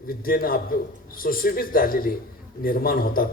विद्येनं सुशोभित झालेले निर्माण होतात।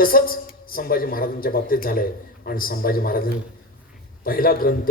तसंच संभाजी महाराजांच्या बाबतीत झालंय। आणि संभाजी महाराजांनी पहिला ग्रंथ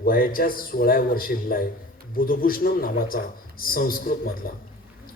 वयाच्या 16व्या वर्षी लिहिलाय, बुधभूषणम नावाचा संस्कृत मधला।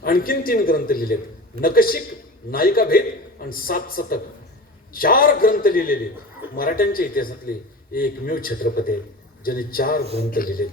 आणखीन 3 ग्रंथ लिहिलेत, नकशिक, नायिका भेद आणि 7 शतक, 4 ग्रंथ लिहिलेले। मराठ्यांच्या इतिहासातले एकमेव छत्रपती आहेत ज्यांनी 4 ग्रंथ लिहिलेत।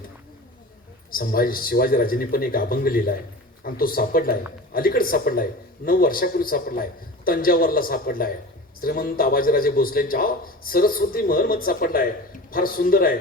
शिवाजीराजांनी पण एक अभंग लिहिलाय आणि तो सापडलाय, अलीकडे सापडलाय, 9 वर्षापूर्वी सापडलाय, तंजावरला सापडलाय। श्रीमंत आबाजीराजे भोसलेंच्या सरस्वती महलमध्ये सापडलाय, फार सुंदर आहे।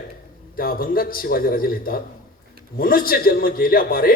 त्या अभंगात शिवाजीराजे लिहितात, मनुष्य जन्म गेल्या बारे,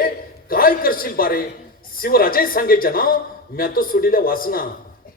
काय करशील बारे, शिवराजे सांगे जना, म्या तो सोडिल्या वासना,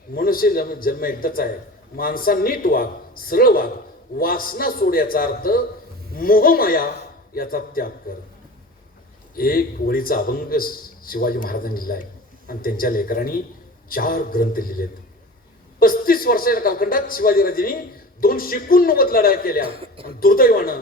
मनुष्य जन्म एकदाच आहे. माणसा नीट वाग, सरळ वाग, वासना सोड याचा अर्थ मोहमाया याचा त्याग कर. एक ओळीचा अभंग शिवाजी महाराजांनी लिहिला आहे आणि त्यांच्या लेकरांनी 4 ग्रंथ लिहिलेत. 35 वर्षाच्या कालखंडात शिवाजीराजांनी 289 लढाई केल्या आणि दुर्दैवानं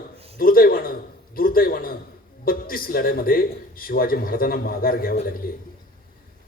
32 लढाईमध्ये शिवाजी महाराजांना माघार घ्यावी लागली.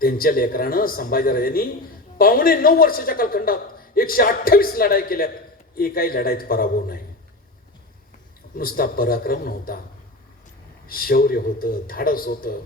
त्यांच्या लेकरानं संभाजीराजांनी 9.25 वर्षाच्या कालखंडात 128 लढाई केल्यात. एकाही लढाईत पराभव नाही. नुसता पराक्रम नव्हता, शौर्य होतं, धाडस होतं.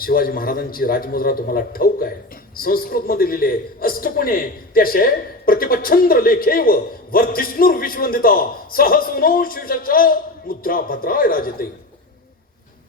शिवाजी महाराजांची राजमुद्रा तुम्हाला ठाऊक आहे, संस्कृत मध्ये लिहिले अष्टपुणे त्याशे प्रतिपछंद्र लेखेव वर्धिष्णुर विश्वंदिता सहसुनो शिवशाच्या मुद्रा भद्राय राजते.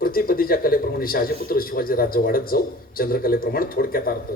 प्रतिपदीच्या कलेप्रमाणे शहाजीपुत्र शिवाजी राज्य वाढत जाऊ. चंद्रकलेप्रमाणे थोडक्यात अर्थ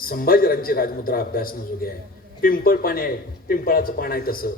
संभाजीराजांची राजमुद्रा अभ्यासण्याजोगी आहे. पिंपळ पाणी आहे, पिंपळाचं पान आहे तसं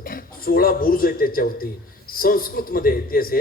16 बुरुज आहे त्याच्यावरती. संस्कृत मध्ये ते असे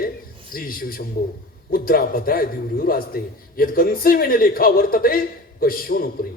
श्री शिवशंभो मुद्रा भद्राय दिवडीवर असते यद्गंसेविने लेखा वर्तते कश्योनुपरी.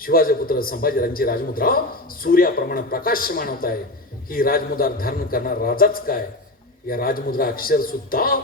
शिवाजी पुत्र संभाजीराजांची राजमुद्रा सूर्याप्रमाणे प्रकाशमान होत आहे. ही राजमुद्रा धारण करणार राजाच काय, या राजमुद्रा अक्षर सुद्धा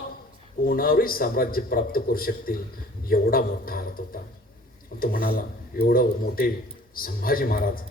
कोणावरही साम्राज्य प्राप्त करू शकतील एवढा मोठा अर्थ होता. तो म्हणाला एवढं मोठे संभाजी महाराज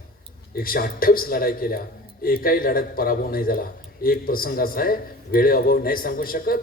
128 लढाई केल्या, एकाही लढ्यात पराभव नाही झाला. एक प्रसंग असा आहे, वेळेअभावी नाही सांगू शकत.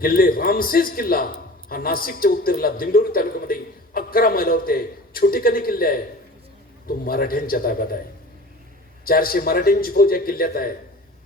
किल्ले रामसेज किल्ला हा नाशिकच्या उत्तरेला दिंडोरी तालुक्यामध्ये 11 मैलावरती आहे. छोटेखानी किल्ले आहे. तो मराठ्यांच्या ताब्यात आहे. 400 मराठ्यांची फौज या किल्ल्यात आहे.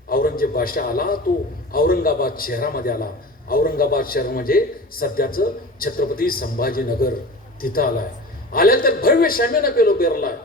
औरंगजेब बादशाह आला, तो औरंगाबाद शहरामध्ये आला. औरंगाबाद शहर म्हणजे सध्याचं छत्रपती संभाजीनगर तिथं आलाय. आल्या तर भव्य शामियाना पेरलाय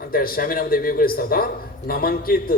आणि त्या शामियानामध्ये वेगवेगळे सरदार नामांकित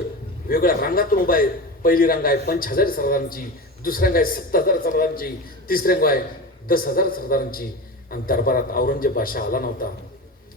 वेगळ्या रांगातून उभा आहेत. पहिली रांग आहे 5000 सरदारांची, दुसरी रांग आहे 7000 सरदारांची, तिसरी रांग आहे 10,000 सरदारांची. आणि दरबारात औरंगजेब बादशाह आला नव्हता.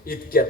इतक्यात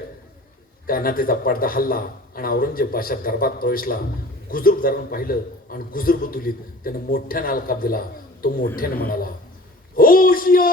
कानातेचा पडदा हल्ला आणि औरंगजेब बादशाह दरबारात प्रवेशला. गुजरबदारानं पाहिलं आणि गुजरबतुलीत त्यानं मोठ्यानं अलकाप दिला. तो मोठ्यानं म्हणाला, होशियार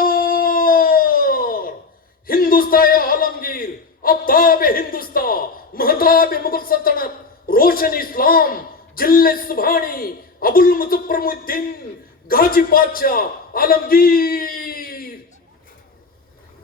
हिंदुस्तान आलमगीर, आफ्ताब हिंदुस्तान, महताब मुगल सल्तनत, रोशन इस्लाम, जिल्ले सुभानी, अबुल मुजफ्फरउद्दीन, गाजी बादशाह आलमगीर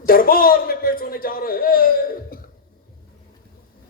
दरबार में पेश होने जा रहे हैं.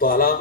तो आला.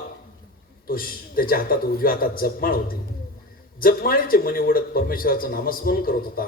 तो त्याच्या हातात उजव्या हातात जपमाळ होती. जपमाळीचे मणी ओढत परमेश्वराचं नामस्मरण करत होता.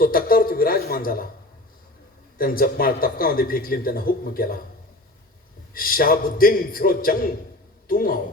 तो तख्तावरती विराजमान झाला. त्यानं जपमाळ तख्तामध्ये फेकली. त्यानं हुक्म केला, शहाबुद्दीन फिरोज जंग तुम आओ.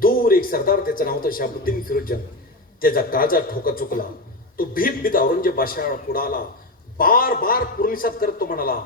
दूर एक सरदार, त्याचं नाव होतं शहाबुद्दीन फिरोज जंग. त्याचा काळजा ठोका चुकला. तो भीत औरंगजेब बादशाह पुढे आला. बार पुरनिसाद करत तो म्हणाला,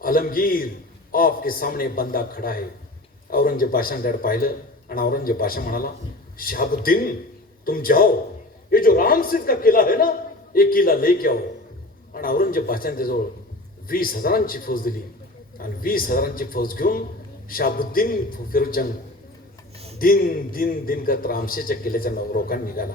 आलमगीर आपके सामने बंदा खड़ा है. औरंगजेब बादशाहकडे पाहिलं आणि औरंगजेब बादशाह म्हणाला, शहाबुद्दीन तुम जाओ, ये जो रामसेज का किला है ना, ये किला लेके आओ. आणि औरंगजेब बादशाहने त्याजवळ 20,000ची फौज दिली आणि 20,000ची फौज घेऊन शहाबुद्दीन फिरोज जंग दिन करत रामसेजच्या किल्ल्याच्या रोखान निघाला.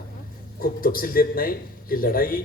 खूप तपशील देत नाही. ही लढाई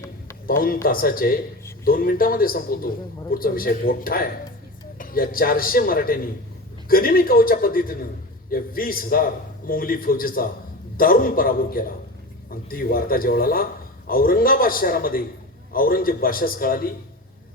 2 तासाची आहे, 2 मिनिटांमध्ये संपवतो. पुढचा विषय मोठा आहे. या 400 मराठ्यांनी गनिमी कवच्या पद्धतीनं या 20,000 मोंगली फौजेचा दारुण पराभव केला. आणि ती वार्ता जेवढाला औरंगाबाद शहरामध्ये औरंगजेब बादशाहस कळाली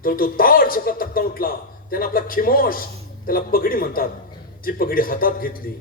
तर तो ताडशका तख्ता उठला. त्यानं आपला खिमोश, त्याला पगडी म्हणतात, ती पगडी हातात घेतली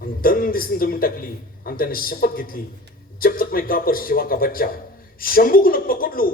आणि दन दिसून जमीन टाकली आणि त्याने शपथ घेतली, जब तक मैं कापर शिवा का बच्चा शंभू को न पकड़ लू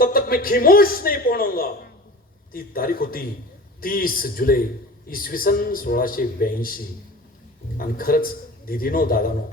तब तक मैं खिमोश नहीं पहुंचूंगा. ती तारीख होती 30 जुलै इसवी सन 1682. आणि खरंच दिदीनो दादानो,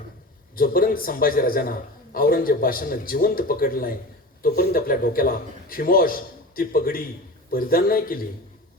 जोपर्यंत संभाजी राजांना औरंगजेब बादशाहनं जिवंत पकडलं नाही तोपर्यंत आपल्या डोक्याला खिमोश, ती पगडी परिधान नाही केली.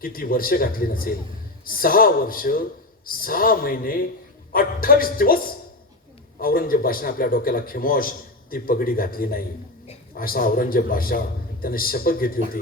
किती वर्ष घातली नसेल, 6 वर्ष 6 महिने 28 दिवस औरंगजेब बादशाह आपल्या डोक्याला खिमोश, ती पगडी घातली नाही. असा औरंगजेब बादशाह त्याने शपथ घेतली होती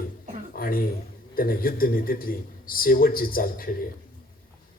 आणि त्याने युद्ध नीतीतली शेवटची चाल खेळली.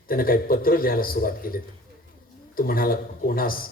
त्याने काही पत्र लिहायला सुरुवात केली. तो म्हणाला, कोणास,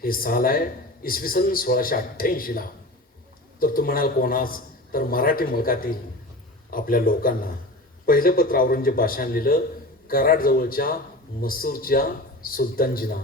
हे साल आहे इसवी सन 1688ला. तर तो म्हणाल कोणास, तर मराठी मुलकातील आपल्या लोकांना. पहिलं पत्र औरंगजेब बादशाहने लिहिलं कराड जवळच्या मसूरच्या सुलतानजीना.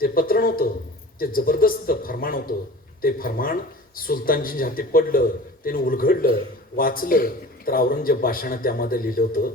ते पत्र नव्हतं, ते जबरदस्त फरमान होतं. ते फरमान सुलतानजींच्या हाती पडलं, त्याने उलगडलं, वाचलं तर औरंगजेब बादशाहनं त्यामध्ये लिहिलं होतं,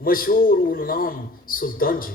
मशहूर उल नाम सुल्तान जी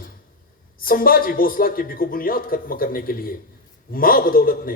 संभाजी भोसला की बिको बुनियाद खत्म करने के लिए मां बदौलत ने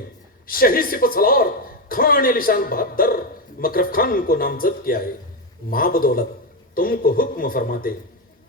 शहीद सिपह सलार खान अलीशान बहादुर मकरफ खान को नामजद किया है. मां बदौलत तुमको हुक्म फरमाते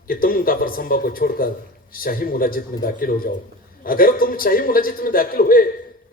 कि तुम काफर संभा को छोड़कर शाही मुलाजिद में दाखिल हो जाओ. अगर तुम शाही मुलाजिद में दाखिल हुए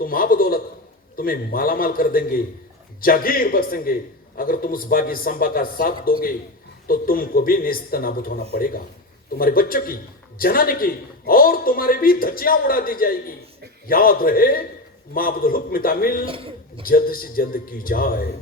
तो मां बदौलत तुम्हें मालामाल कर देंगे, जागीर बख्शेंगे. अगर तुम उस बागी संभा का साथ दोगे तो तुमको भी नेस्त नाबूद होना पड़ेगा. तुम्हारे बच्चों की, जनाने की और तुम्हारे भी धज्जियां उड़ा दी जाएगी. याद रहे माबुदुल हुक्म तामील जल्द से जल्द की जाए.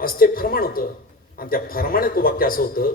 आज ते फरमान होतं आणि त्या फरमानात वाक्य असं होतं,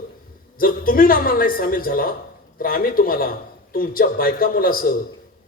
जर तुम्ही आम्हाला नाही सामील झाला तर आम्ही तुम्हाला तुमच्या बायका मुलासह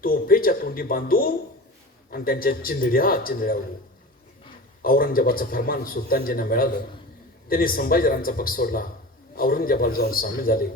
तोफेच्या तोंडी बांधू आणि त्यांच्या चिंधड्या उडवू. औरंगजेबाचं फरमान सुलतानजींना मिळालं. त्यांनी संभाजीराजांचा पक्ष सोडला, औरंगजेबाला जाऊन सामील झाले.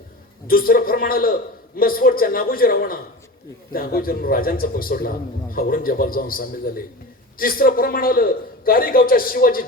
दुसरं फरमान आलं मसवडच्या नागोजीवरून राजांचा पक्ष सोडला, औरंगजेबाला जाऊन सामील झाले. तिसरं फरमान आलं कारीगावच्या शिवाजी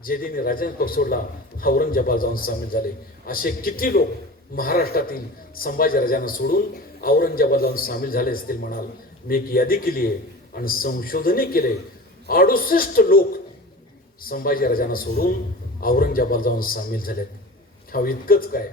जेदेने राजांचा पक्ष सोडला, औरंगजेबाला जाऊन सामील झाले. असे किती लोक महाराष्ट्रातील संभाजीराजांना सोडून औरंगजेबाला जाऊन सामील झाले असतील म्हणाल. मी एक यादी केली आहे आणि संशोधनही केले. 68 लोक संभाजीराजांना सोडून औरंगजेबाला जाऊन सामील झालेत. हा इतकंच काय,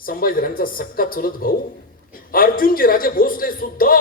संभाजीराजांचा सक्का चुलत भाऊ अर्जुनजी राजे भोसले सुद्धा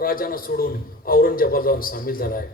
राजांना सोडून औरंगजेबाला जाऊन सामील झालाय.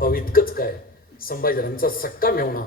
हा इतकंच काय, संभाजीराजांचा सक्का मेवणा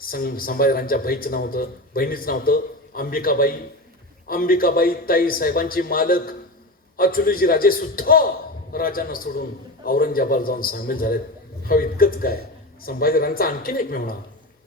संभाजीराजांच्या बहिणीचं नाव होतं अंबिकाबाई ताई साहेबांची मालक अचुलीजी राजे सुद्धा राजांना सोडून औरंगजेबाला जाऊन सामील झालेत. हा इतकंच काय, संभाजीराजांचा आणखीन एक मेवणा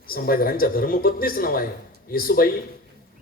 संभाजीराजांच्या धर्मपत्नीचं नाव आहे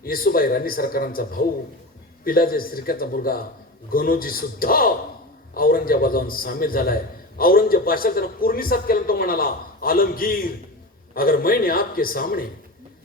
येसुबाई राणी सरकारांचा भाऊ पिलाजी श्रीक्याचा मुलगा गणोजी सुद्धा औरंगजेबाला जाऊन सामील झालाय. औरंगजेब बादशाह त्यानं कुर्निसात केला. तो म्हणाला, आलमगीर अगर मैंने आपके सामने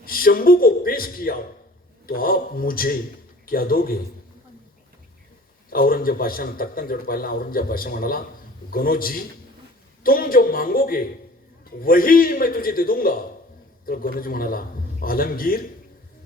शंभू को पेश किया तो आप मुझे क्या दोगे. औरंगजेब बादशाह तख्तान जवळ पाहिला. औरंगजेब बादशाह म्हणाला, गणोजी तुम जो मांगोगे वही मैं तुझे दे दूंगा. तर गणोजी म्हणाला, आलमगीर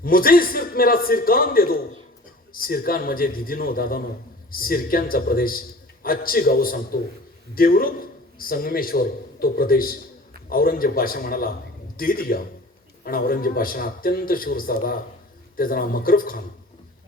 मुझे सिर्फ मेरा सिरकान दे दो. सिरकान म्हणजे दिदीनो दादानो सिरक्यांचा प्रदेश. आजची गावं सांगतो, देवरुख संगमेश्वर तो प्रदेश. औरंगजेब बादशाह म्हणाला, दे दिया. आणि औरंगजेब बादशाह अत्यंत शूर सरदार, त्याचं नाव मकरफ खान,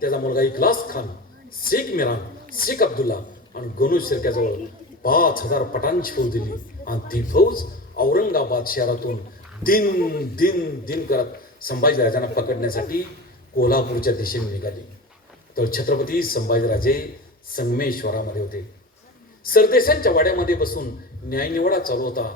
त्याचा मुलगा इखलास खान, शेख मिरान, शेख अब्दुल्ला आणि गणू शिरक्याजवळ 5000 पटांची फौज दिली. आणि ती फौज औरंगाबाद शहरातून दिन करत संभाजीराजांना पकडण्यासाठी कोल्हापूरच्या दिशेने निघाली. तर छत्रपती संभाजीराजे संगमेश्वरामध्ये होते. सरदेशांच्या वाड्यामध्ये बसून न्यायनिवाडा चालू होता.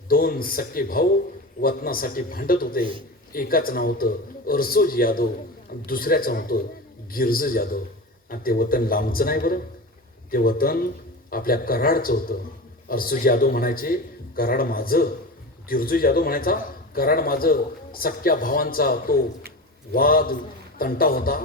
2 सख्खे भाऊ वतनासाठी भांडत होते. एकाचं नाव होतं अरसोजी यादव आणि दुसऱ्याचं नाव होतं गिरज यादव. आणि ते वतन लांबचं नाही बरं, ते वतन आपल्या कराडचं होतं. अरसोजी यादव म्हणायचे कराड माझं, गिरजू यादव म्हणायचा कराड माझं. सख्या भावांचा तो वाद तंटा होता.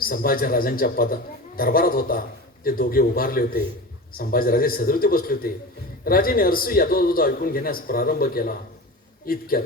संभाजीराजांच्या दरबारात होता. ते दोघे उभारले होते. संभाजीराजे सदरते बसले होते. राजेने अरसू यादव ऐकून घेण्यास प्रारंभ केला. इतक्यात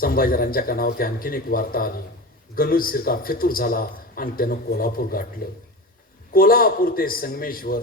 संभाजीराजांच्या कानावर आणखीन एक वार्ता आली. गणू शिरका फितूर झाला आणि त्यानं कोल्हापूर गाठलं. कोल्हापूर ते संगमेश्वर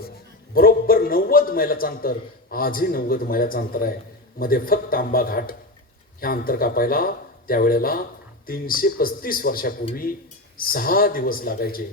बरोबर 90 मैलाचं अंतर. आजही 90 मैलाचं अंतर आहे. मध्ये फक्त आंबा घाट. ह्या अंतर कापायला त्यावेळेला 335 वर्षापूर्वी 6 दिवस लागायचे.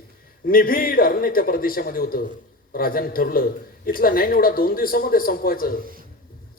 निबिड अरण्य त्या प्रदेशामध्ये होतं. राजाने ठरलं इथला न्यायनिवाडा 2 दिवसामध्ये संपवायचं.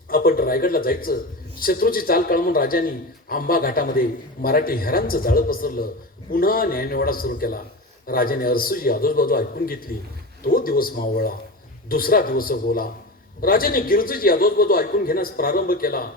आपण रायगडला जायचं. शत्रूची चाल कळवून राजांनी आंबा घाटामध्ये मराठी हेरांचं जाळं पसरलं. पुन्हा न्यायनिवाडा सुरू केला. राजाने अरसूजी आजूबाजू ऐकून घेतली. तो दिवस मावळला. दुसरा दिवस गोला. राजाने गिरजूजी आजूबाजू ऐकून घेण्यास प्रारंभ केला.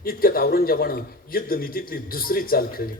इतक्यात औरंगजेबानं युद्ध नीतीतली दुसरी चाल खेळली.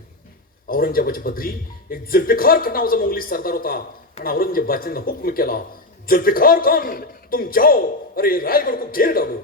औरंगजेबाची पदरी एक जुल्फिकार खान नावाचा मोंगली सरदार होता. आणि औरंगजेब बादशाहने हुक्म केला, जुल्फिकार खान तुम जाओ, अरे रायगड को घेर डालो.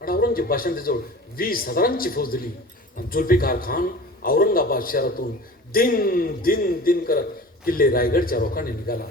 आणि औरंगजेब बादशाहने जवळ 20,000ची फौज दिली. आणि जुल्फिकार खान औरंगाबाद शहरातून दिन करत किल्ले रायगडच्या रोखाने निघाला.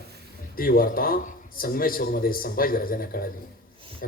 ती वार्ता संगमेश्वरमध्ये संभाजीराजांना कळाली.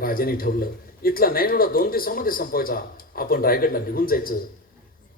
राजाने ठरवलं, इथला न्यायनिवाडा 2 दिवसामध्ये संपवायचा. आपण रायगडला निघून जायचं.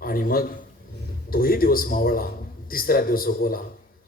आणि मग तोही दिवस मावळला. तिसरा दिवस उगवला.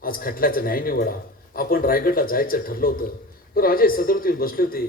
आज खटल्याचा न्यायनिवाडा. आपण रायगडला जायचं ठरलं होतं. राजे सदरीतून बसले होते.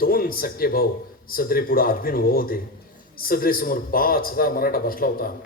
2 सख्खे भाऊ सदरे पुढे आदबीन उभे होते. सदरेसमोर 5,000 मराठा बसला होता.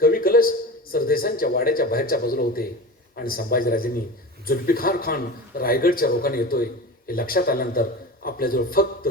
कवी कलश सरदेसांच्या वाड्याच्या बाहेरच्या बाजूला होते. आणि संभाजीराजांनी जुल्फिकार खान रायगडच्या रोखाने येतोय हे लक्षात आल्यानंतर आपल्याजवळ फक्त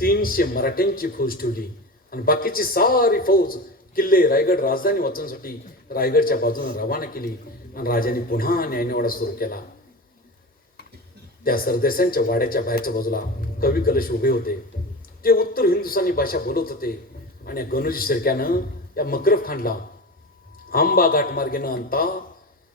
300 मराठ्यांची फौज ठेवली आणि बाकीची सारी फौज किल्ले रायगड राजधानी वाचवण्यासाठी रायगडच्या बाजूने रवाना केली. आणि राजांनी पुन्हा न्यायनिवाडा सुरू केला. त्या सरदेसांच्या वाड्याच्या बाहेरच्या बाजूला कवी कलश उभे होते. ते उत्तर हिंदुस्थानी भाषा बोलत होते. आणि गणोजी शिर्क्यानं या मकरफ खानला आंबा घाट मार्गेनं आणता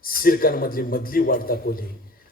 सिरकांमधली मधली वाट दाखवली.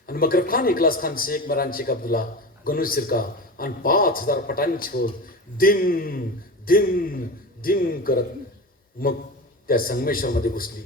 आणि मकरफ खान, इखलास खान, शेख मरान, शेख अब्दुल्ला, गणोजी शिर्का आणि 5,000 पटांची फौज दिन दिन दिन करत मग त्या संगमेश्वरमध्ये घुसली.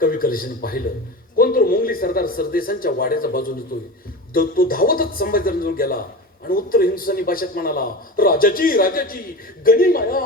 कवी कलशाने पाहिलं, कोणतर मोंगली सरदार सरदेसांच्या वाड्याच्या बाजूने येतोय. तो धावतच संभाजीराजांजवळ गेला आणि उत्तर हिंदुस्थानी भाषेत म्हणाला, राजाची राजाची गनिमाया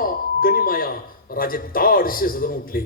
गनिमाया. राजे ताडशे सदन उठले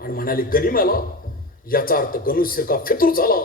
आणि म्हणाले, गनिमाला? याचा अर्थ गणोजी शिर्का फितूर झाला.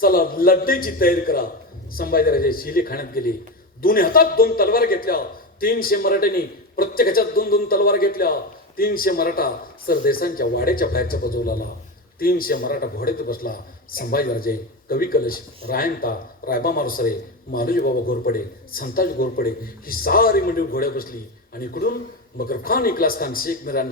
चला लढण्याची तयारी करा. संभाजीराजे शिले खाण्यात गेले. दोन्ही हातात 2 तलवार घेतल्या. 300 मराठ्यांनी प्रत्येकाच्या 2-2 तलवार घेतल्या. 300 मराठा सरदेसांच्या वाड्याच्या बाहेरच्या बाजूला आला. 300 मराठा घोड्यात बसला. संभाजीराजे, कवी कलश, रायंता, रायबा मारुसरे, मालोजी बाबा घोरपडे, संताजी घोरपडे ही सारी मंडळी घोड्यात बसली. आणि इकडून मकरफ खान, इखलास खान, शेख मिरान,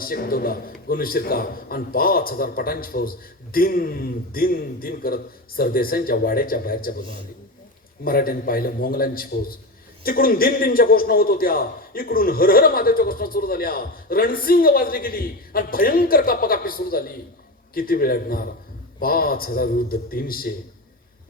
शेख अब्दुल्ला, गणोजी शिर्का आणि 5,000 पटांची फौज दिन दिन दिन करत सरदेसांच्या वाड्याच्या बाहेरच्या बाजूला आली. मराठ्यांनी पाहिलं मोंगलांची फौज. तिकडून दिन दिनच्या घोषणा होत होत्या. इकडून हर हर महादेवच्या घोषणा सुरू झाल्या. रणसिंग वाजली गेली आणि भयंकर कापाकापी सुरू झाली. किती वेळ लागणार? 5,000 विरुद्ध 300.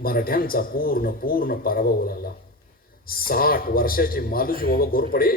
मराठ्यांचा पूर्ण पराभव झाला. 60 वर्षाचे मालोजी बाबा घोरपडे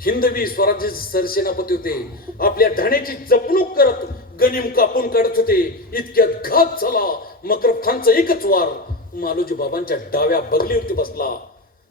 हिंदवी स्वराज्याचे सरसेनापती होते. आपल्या ठाण्याची जपणूक करत गनिम कापून काढत होते. इतक्यात घात झाला. मकरफ खानचा एकच वार मालोजी बाबांच्या डाव्या बगलीवरती बसला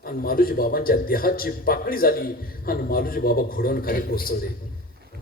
आणि मालोजी बाबांच्या देहाची पाकळी झाली आणि मालोजी बाबा घोड्यावर खाली कोसळले.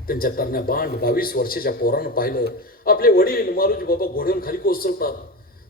त्यांच्या तरण्या बांड 22 वर्षाच्या पोरानं पाहिलं. आपले वडील मालोजी बाबा घोड्यावर खाली कोसळतात.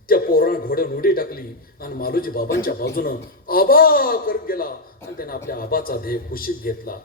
त्या पोरानं घोड्यावर उडी टाकली आणि मालोजी बाबांच्या बाजूनं आबा करत गेला आणि त्याने आपल्या आबाचा ध्येय कुशीत घेतला.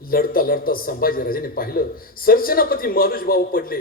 लढता लढता संभाजीराजांनी पाहिलं, सरसेनापती मालोजी बाबा पडले.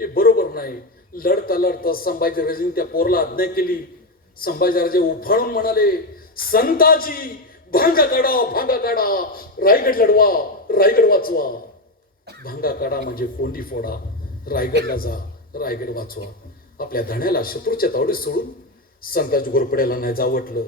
हे बरोबर नाही. लढता लढता संभाजीराजांनी त्या पोरला आज्ञा केली. संभाजीराजे उफाळून म्हणाले, संताजी भांगा काढा, भांगा काढा, रायगड लढवा, रायगड वाचवा. भांगा काढा म्हणजे कोंडी फोडा, रायगडला जा, रायगड वाचवा. आपल्या धण्याला शत्रूच्या तावडीत सोडून संताजी घोरपड्याला नाही जावटलं.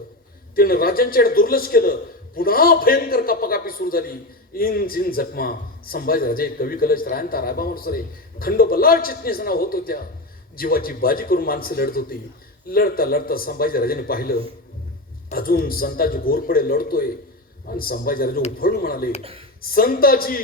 त्यानं राजांच्याकडे दुर्लक्ष केलं. पुन्हा भयंकर कापाकापी सुरू झाली. इंच इंच जखमा. संभाजीराजे, कवी कलश, रायंता, रायबा मारुसरे, खंडोबा चिटणीस नाव होत होत्या. जीवाची बाजी करून माणसं लढत होती. लढता लढता संभाजीराजांनी पाहिलं, अजून संताजी घोरपडे लढतोय. आणि संभाजीराजे उफळून म्हणाले, संताजी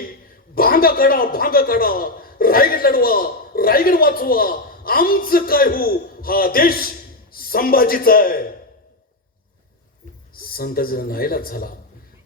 भांगा काढा, भांगा काढा, रायगड लढवा, रायगड वाचवा. आमचं काय हो, हा देश संभाजीचा आहे. संताजीचा नाईलाज झाला.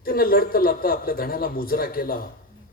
त्यानं लढता लढता आपल्या धण्याला मुजरा केला,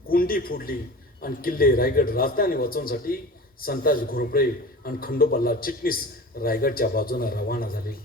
कोंडी फोडली आणि किल्ले रायगड राजधानी वाचवण्यासाठी संताजी घोरपडे आणि खंडोबाला चिटणीस रायगडच्या बाजूने रवाना झाले.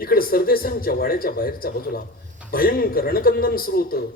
इकडे सरदेसांच्या वाड्याच्या बाहेरच्या बाजूला भयंकर रणकंदन सुरू होतं.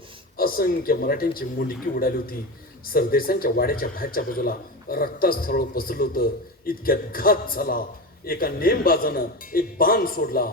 असंख्य मराठ्यांची मुंडकी उडाली होती. सरदेसांच्या वाड्याच्या बाहेरच्या बाजूला रक्तास्थळ पसरलं होतं. इतक्यात घात झाला. एका नेमबाजानं एक बाण सोडला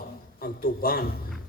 आणि तो बाण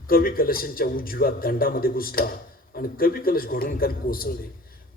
कवी कलशांच्या उजव्या दंडामध्ये घुसला आणि कवी कलश घोड्यांखाली कोसळले.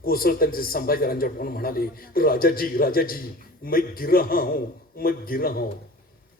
कोसळताना संभाजीराजांच्या तोंड म्हणाले, राजाजी राजाजी मैं गिर रहा हूं, मैं गिर रहा हूं.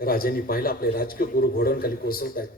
राजांनी पाहिलं आपले राजकीय गुरु घोड्यांखाली कोसळतायत.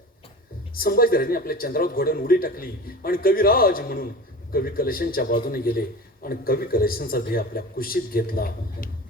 संभाजीराजांनी आपल्या चंद्रावत घोड्यावर उडी टाकली आणि कविराज म्हणून कवी कलशांच्या बाजूने गेले आणि कवी कलशांचा ध्येय आपल्या कुशीत घेतला.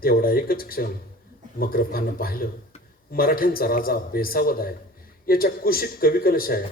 तेवढा एकच क्षण मकरफ खाननं पाहिलं, मराठ्यांचा राजा बेसावध आहे. याच्या कुशीत कवी कलश आहे.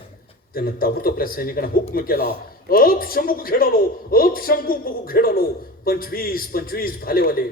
त्यानं ताबडतोब आपल्या सैनिकांना हुकम केला, अप शंभू खेळालो, अप शंभू खेळालो. 25 भालेवाले.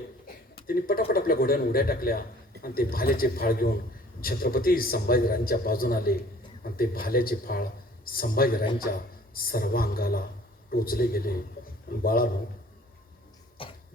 त्यांनी पटापट आपल्या घोड्यानं उड्या टाकल्या आणि ते भाल्याचे फाळ घेऊन छत्रपती संभाजीराजांच्या बाजून आले आणि ते भाल्याचे फाळ संभाजीराजांच्या सर्व अंगाला टोचले गेले. बाळानो,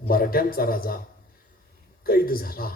मराठ्यांचा राजा कैद झाला.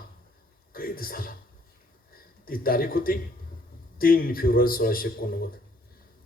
ती तारीख होती 3 फेब्रुवारी 1689.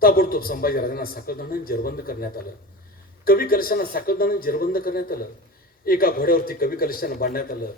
ताबडतोब संभाजीराजांना साखळदाण्याने जेरबंद करण्यात आलं. कवी कलशांना साखळदाण्याने जेरबंद करण्यात आलं. एका घोड्यावरती कवी कलशांना बांधण्यात आलं,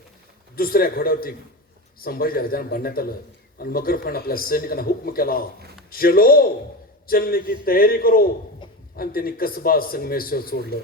दुसऱ्या घोड्यावरती संभाजीराजांना बांधण्यात आलं आणि मकरखान आपल्या सैनिकांना हुकम केला, चलो चलने की तयारी करो. आणि त्यांनी कसबा संगमेश्वर सोडलं.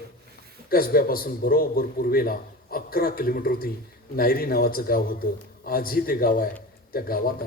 कसब्यापासून बरोबर पूर्वेला 11 किलोमीटरवरती नायरी नावाचं गाव होतं. आजही ते गाव आहे. त्या गावात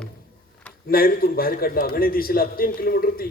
नायरीतून बाहेर काढलं. आग्नेय दिशेला 3 किलोमीटरवरती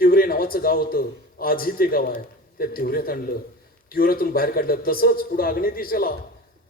तिवरे नावाचं गाव होतं. आजही ते गाव आहे. त्या तिवऱ्यात आणलं. तिवऱ्यातून बाहेर काढलं. तसंच पुढे आग्नेय दिशेला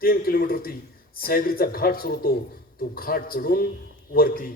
3 किलोमीटरवरती सह्याद्रीचा घाट सुरू होतो. तो घाट चढून वरती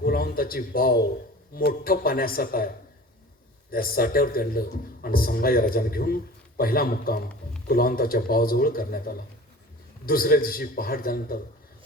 कुलावंताची बाव, मोठं पाण्यासाठा आहे, त्या साठ्यावरती आणलं आणि संभाजीराजांना घेऊन पहिला मुक्काम कुलावंताच्या बावजवळ करण्यात आला. दुसऱ्या दिवशी पहाट झाल्यानंतर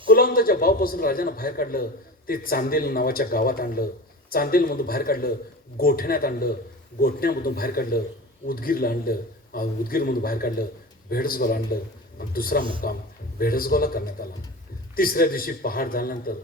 कुलावंताच्या बावपासून राजानं बाहेर काढलं. ते चांदेल नावाच्या गावात आणलं. चांदेलमधून बाहेर काढलं. गोठण्यात आणलं. गोठण्यामधून बाहेर काढलं. उदगीरला आणलं. उदगीरमधून बाहेर काढलं. भेडसगावला आणलं आणि दुसरा मुक्काम भेडसगावला करण्यात आला. तिसऱ्या दिवशी पहाट झाल्यानंतर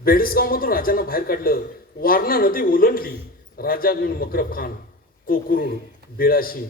भेडसगावमधून राजांना बाहेर काढलं. वारणा नदी ओलांडली. राजा मकरब खान कोकुरुड बेळाशी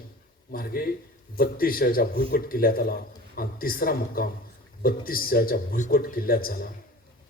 मार्गे 32 शेळच्या भुईकोट किल्ल्यात आला आणि तिसरा मुक्काम 32 शेळच्या भुईकोट किल्ल्यात झाला.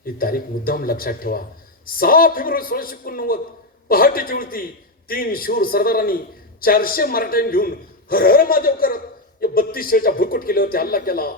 ही तारीख मुद्दाम लक्षात ठेवा. 6 फेब्रुवारी 1689 पहाटेची उलटी 3 शूर सरदारांनी 400 मराठ्यांनी घेऊन हर हर महादेव करत या 32 शेळच्या भुईकोट किल्ल्यावरती हल्ला केला.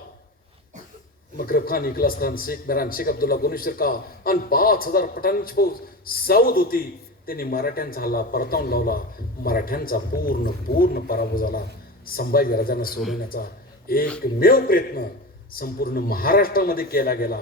मकरब खान, इखलास खान, शेख मेहरान, शेख अब्दुल्ला, गोनेश्वर का आणि 5000 पठाणांची फौज सावध होती. त्यांनी मराठ्यांचा हल्ला परतावून लावला. मराठ्यांचा पूर्ण पराभव झाला. संभाजीराजांना सोडवण्याचा एकमेव प्रयत्न संपूर्ण महाराष्ट्रामध्ये केला गेला.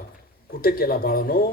कुठे केला बाळानो?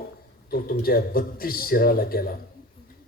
तो तुमच्या 32 शिराळाला केला.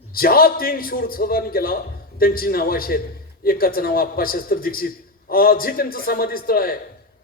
ज्या 3 शूर सरदारांनी केला त्यांची नावं अशी आहेत. एकाचं नाव आप्पाशास्त्री दीक्षित, आजही त्यांचं समाधी स्थळ आहे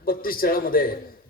32 शिराळामध्ये.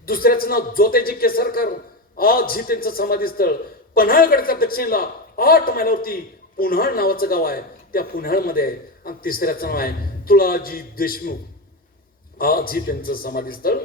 दुसऱ्याचं नाव जोत्याजी केसरकर, आजही त्यांचं समाधी स्थळ पन्हाळगडच्या दक्षिणेला 8 मैलावरती पुन्हाळ नावाचं गाव आहे, त्या पुन्हाळमध्ये आहे. आणि तिसऱ्याचं नाव आहे तुळाजी देशमुख, आजही त्यांचं समाधी स्थळ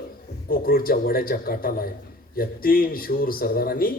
कोकरूडच्या वड्याच्या काठाला आहे. या 3 शूर सरदारांनी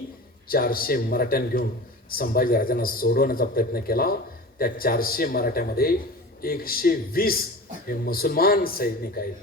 400 मराठ्यांना घेऊन संभाजीराजांना सोडवण्याचा प्रयत्न केला. त्या 400 मराठ्यामध्ये 120 हे मुसलमान सैनिक आहेत.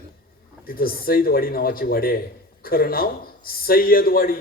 तिथं सईदवाडी नावाची वाडी आहे. खरं नाव सय्यदवाडी.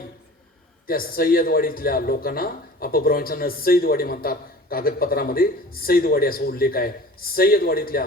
त्या सय्यदवाडीतल्या लोकांना अपभ्रंशानं सईदवाडी म्हणतात. कागदपत्रामध्ये सईदवाडी असा उल्लेख आहे. सय्यदवाडीतल्या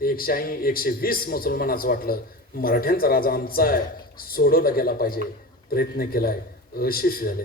ते 120 मुसलमानाचं वाटलं मराठ्यांचा राजा आमचा आहे, सोडवला गेला पाहिजे, प्रयत्न केलाय, अयशस्वी झाले.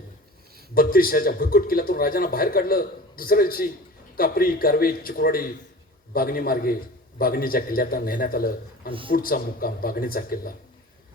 32 शेळच्या भुईकोट किल्ल्यातून राजांना बाहेर काढलं. दुसऱ्या दिवशी कापरी, कारवे, चिकुरवाडी, बागणी मार्गे बागणीच्या किल्ल्यात नेण्यात आलं आणि पुढचा मुक्काम बागणीचा किल्ला.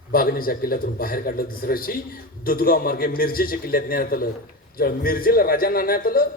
बागणीच्या किल्ल्यातून बाहेर काढलं. दुसऱ्या दिवशी दुधगाव मार्गे मिरजेच्या किल्ल्यात नेण्यात आलं. जेव्हा मिरजेला राजांना नेण्यात आलं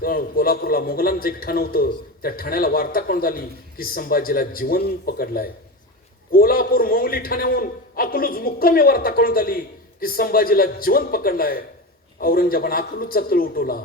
तेव्हा कोल्हापूरला मोगलांचं एक ठाणं होतं. त्या ठाण्याला वार्ता कोण झाली की संभाजीला जीवन पकडलाय. कोल्हापूर मोंगली ठाण्याहून अकलूज मुक्कामी वार्ता कोण झाली की संभाजीला जीवन पकडलाय. औरंगजेबाने अकलूजचा तळ उठवला.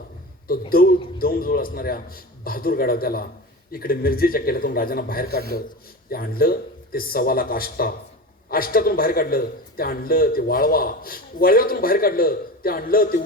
तो दौंड जवळ असणाऱ्या बहादूरगडावर त्याला इकडे मिरजेच्या किल्ल्यातून राजांना बाहेर काढलं. ते आणलं ते 1.25 लाख आष्टा. आष्टातून बाहेर काढलं ते आणलं ते वाळवा. वाळव्यातून बाहेर काढलं ते आणलं ते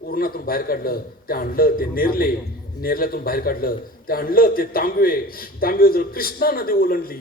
उरणातून बाहेर काढलं ते आणलं ते नेरल्यातून बाहेर काढलं ते आणलं ते तांबवे जर कृष्णा नदी ओलांडली.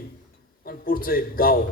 आणि पुढचं एक गाव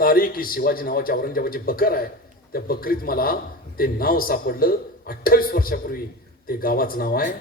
तारीख ही शिवाजी नावाच्या औरंगजेबाची बकर आहे. त्या बकरीत मला ते नाव सापडलं 28 वर्षापूर्वी. ते गावाचं नाव आहे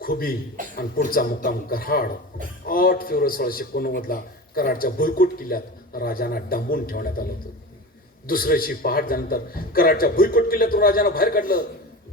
खुबी. आणि पुढचा मुक्काम कराड. 8 फेब्रुवारी 1689 कराडच्या भुईकोट किल्ल्यात राजांना डांबून ठेवण्यात आलं होतं. दुसऱ्या दिवशी पहाट झाल्यानंतर कराडच्या भुईकोट किल्ल्यातून राजांना बाहेर काढलं.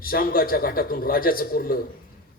शामगावच्या घाटातून राजाचं कोरलं.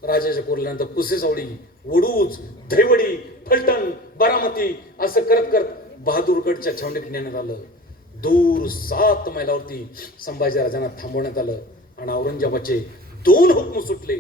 राजाच्या कोरल्यानंतर पुसेसावडी, वडूज, धैवडी, फलटण, बारामती असं करत करत बहादूरगडच्या छावणीत नेण्यात आलं. दूर 7 मैलावरती संभाजीराजांना थांबवण्यात आलं आणि औरंगजेबाचे 2 हुकम सुटले.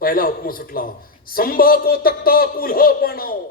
पहिला हुकम सुटला संभा को तख्ता कुल्हा पाणाव.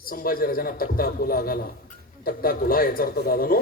संभाजीराजांना तख्ता कुल्हा घाला. तख्ता कुल्हा याचा अर्थ दादानो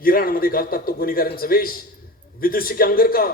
इराणमध्ये घालतात तो गुन्हेगारांचा वेश. विदुषी की अंगरका,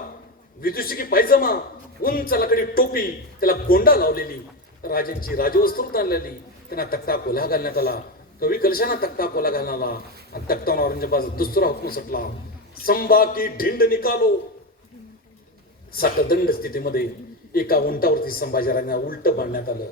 विदुषी की पायजमा, उंच लाकडी टोपी, त्याला गोंडा लावलेली, राजांची राजवस्त्र आणलेली, त्यांना तख्ता कोल्हा घालण्यात आला. कवी कलशांना तख्ता कोल्हा घालण्यात आला आणि तख्तावर औरंगजेबाचा दुसरा हुकूम सुटला, संभा की ढिंड निकालो. साखळदंड स्थितीमध्ये एका उंटावरती संभाजीराजांना उलट बांधण्यात आलं,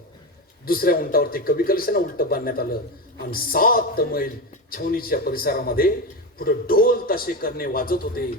दुसऱ्या उंटावरती कवी कलशांना उलट बांधण्यात आलं आणि 7 मैल छावणीच्या परिसरामध्ये पुढे ढोल ताशे करणे वाजत होते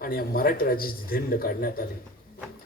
आणि या मराठी राज्याची धिंड काढण्यात आली.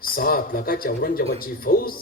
7 लाखाची औरंगजेबाची फौज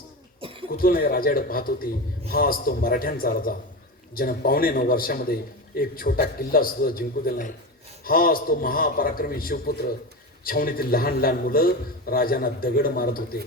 कुतूहल राजाकडे पाहत होती. हा असतो मराठ्यांचा राजा, ज्यानं 9.25 वर्षामध्ये एक छोटा किल्ला सुद्धा जिंकू दिला नाही. हा असतो महापराक्रमी शिवपुत्र. छावणीतील लहान लहान मुलं राजांना दगड मारत होते.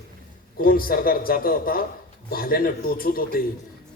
कोण सरदार जाता जाता भाल्यानं टोचत होते.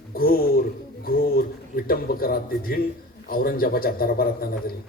घोर घोर विटंबकरात ते धिंड औरंगजेबाच्या दरबारात आणण्यात आली.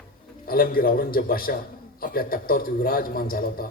आलमगीर औरंगजेब बादशाह आपल्या तख्तावरती विराजमान झाला होता.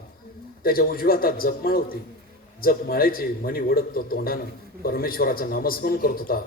त्याच्या उजव्या हातात जपमाळ होती. जपमाळेची मणी ओढत तो तोंडानं परमेश्वराचं नामस्मरण करत होता.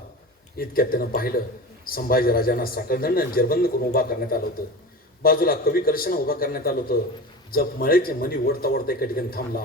इतक्यात त्यानं पाहिलं, संभाजीराजांना साखळदंड जेरबंद करून उभा करण्यात आलं होतं. बाजूला कवी कलशांना उभा करण्यात आलं होतं. जपमाळेची मणी ओढता ओढता एका ठिकाणी थांबला.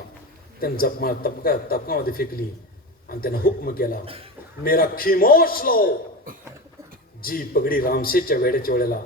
त्यानं जपमाळ तपकामध्ये फेकली आणि त्यानं हुक्म केला, मेरा खिमोश लाव. जी पगडी रामशेच्या वेड्याच्या वेळेला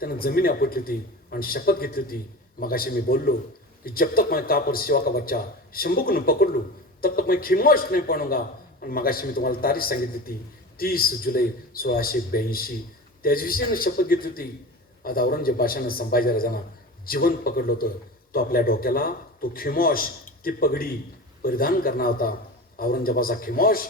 त्यानं जमीन आपटली होती आणि शपथ घेतली होती, मगाशी मी बोललो कि जब तक मैं कापर शिवा का बच्चा शंभू को न पकड़ लूं तब तक मैं खिमोश नहीं पडूंगा. आणि मगाशी मी तुम्हाला तारीख सांगितली होती 30 जुलै 1682. त्याच दिवशी शपथ घेतली होती. आता औरंगजेब बादशाहनं संभाजीराजांना जिवंत पकडलं होतं. तो आपल्या डोक्याला तो खिमोश, ती पगडी परिधान करणार होता. औरंगजेबाचा खिमोश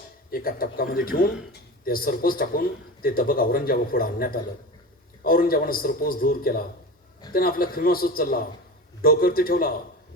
एका टपकामध्ये ठेवून ते सरपोस टाकून ते तबक औरंगजेबा पुढे आणण्यात आलं. औरंगजेबानं सरपोस दूर केला. त्यानं आपला खिमोस उचलला, डोक्यावरती ठेवला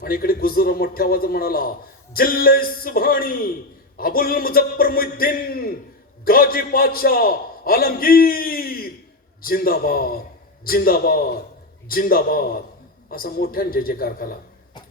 आणि इकडे गुजर मोठ्या आवाज म्हणाला, जिल्ले सुभाणी अबुल मुझफ्फर मुद्दीन गाजी पातशाह आलमगीर जिंदाबाद जिंदाबाद जिंदाबाद असा मोठ्याने जय जयकार केला.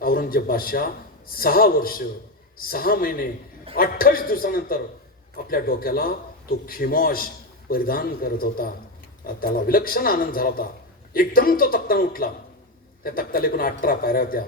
औरंगजेब बादशाह 6 वर्ष 6 महिने 28 दिवसानंतर आपल्या डोक्याला तो खिमोश परिधान करत होता. त्याला विलक्षण आनंद झाला होता. एकदम तो तख्तान उठला. त्या तख्ताला एकूण 18 पायऱ्या होत्या.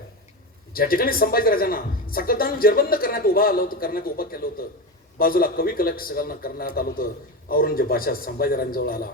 ज्या ठिकाणी संभाजीराजांना साखळदंड जेरबंद करण्यात उभं केलं होतं, बाजूला कवी कलशांना करण्यात आलं होतं. औरंगजेब बादशाह संभाजीराजांजवळ आला.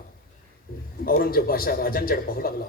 औरंगजेब बादशाह राजांच्याकडे पाहू लागला.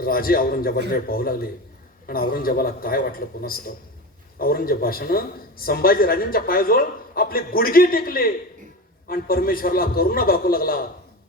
राजे औरंगजेबाकडे पाहू लागले आणि औरंगजेबाला काय वाटलं कोणास ठाऊक. औरंगजेब बादशाहनं संभाजीराजांच्या पायाजवळ आपले गुडघे टेकले आणि परमेश्वरला करुणा दाखवू लागला.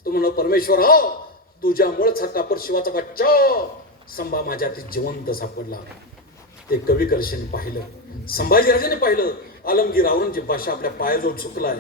तो म्हणला, परमेश्वर हो, तुझ्यामुळेच हा कापर शिवाचा बच्चा संभा माझ्या हाती जिवंत सापडला. ते कवी कलशाने पाहिलं, संभाजीराजाने पाहिलं, आलमगीर औरंगजेब बादशाह आपल्या पायाजवळ झुकलाय.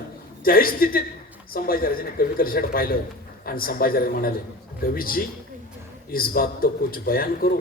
त्याही स्थितीत संभाजीराजाने कवी कलशाने पाहिलं आणि संभाजीराज म्हणाले, कवीजी इस बात तो कुछ बयान करो,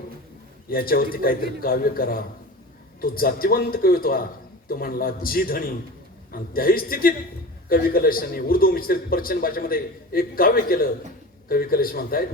याच्यावरती काहीतरी काव्य करा. तो जातिवंत कवी होता. तो म्हणला, जी धणी. आणि त्याही स्थितीत कवी कलशाने उर्दू मिश्रित पर्शियन भाषेमध्ये एक काव्य केलं. कवी कलश म्हणतायत,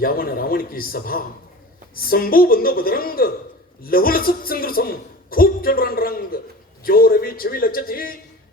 यावन रावण की सभा संभू बंद बदरंग लहुलसत संग्रसम खूप चढरण रंग जो रवी छवी लचती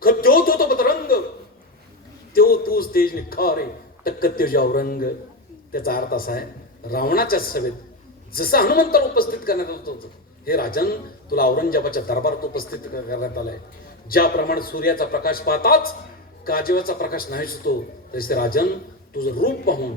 खद्योत होतो बदरंग त्यो तूच तेज निखारे तक्क तेज औरंग. त्याचा अर्थ असा आहे, रावणाच्या सभेत जसं हनुमंताला उपस्थित करण्यात आलं होतं, हे राजन तुला औरंगजेबाच्या दरबारात उपस्थित करण्यात आलंय. ज्याप्रमाणे सूर्याचा प्रकाश पाहताच काजव्याचा प्रकाश नाही होतो, तसे राजन तुझं रूप पाहून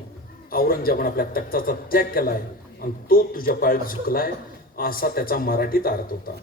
औरंगजेबाने आपल्या तख्ताचा त्याग केलाय आणि तो तुझ्या पायात झुकलाय, असा त्याचा मराठीत अर्थ होता.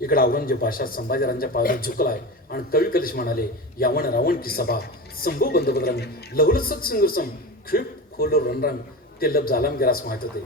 इकडे औरंगजेब बादशाह संभाजीराजांच्या पायात झुकलाय आणि कवी कलश म्हणाले, यावन रावण की सभा संभू बंद बदरंग लहुलसत संग्रसम खूप खोल रणरंग. ते लब्ज आलमगीरास माहित होते.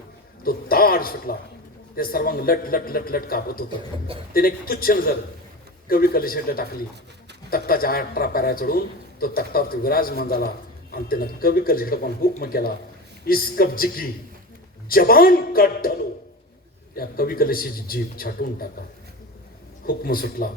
तो ताड सुटला. ते सर्वांग लट लट लट लट कापत होतं. त्याने एक तुच्छ नजर कवी कलशाकडे टाकली. तख्ताच्या 18 पायऱ्या चढून तो तख्तावरती विराजमान झाला आणि त्यानं कवी कलशाकडे पण हुक्म केला, इस कब्जी की जबान काट डालो. या कवी कलशाची जीभ छाटून टाका. हुक्म सुटला.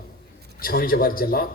छावणीच्या बाहेर जला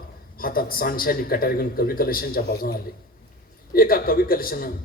हातात सांडशाली कटारी घेऊन कवी कलशांच्या बाजूने आले. एका कवी कलशानं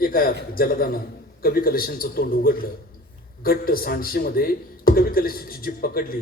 एका जलदानं कवी कलशांचं तोंड उघडलं. घट्ट सांडशीमध्ये कवी कलशाची जीभ पकडली,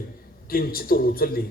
किंचित उचलली.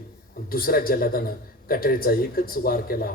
दुसऱ्या जल्लादानं कटारीचा एकच वार केला.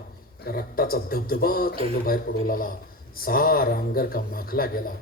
रक्ताचा धबधबा तोंड बाहेर पडू लागला. सारा अंगर का माखला गेला.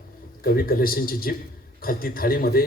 कवी कलशांची जीभ खालती थाळीमध्ये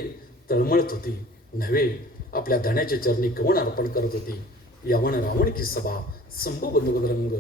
तळमळत होती. नव्हे, आपल्या धण्याच्या चरणी कवण अर्पण करत होती. यवन रावण की सभा संभ बंद रंग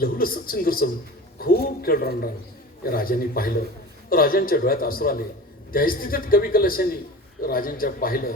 लहुल सचिंदर सम खूप खेळ रणरण या राजांनी पाहिलं. राजांच्या डोळ्यात आसरू आले. त्या स्थितीत कवी कलशांनी राजांच्या पाहिलं.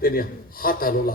त्यांनी हात हलवला.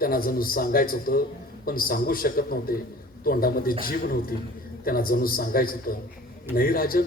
त्यांना जणू सांगायचं होतं पण सांगू शकत नव्हते. तोंडामध्ये जीभ नव्हती. त्यांना जणू सांगायचं होतं, नाही राजन,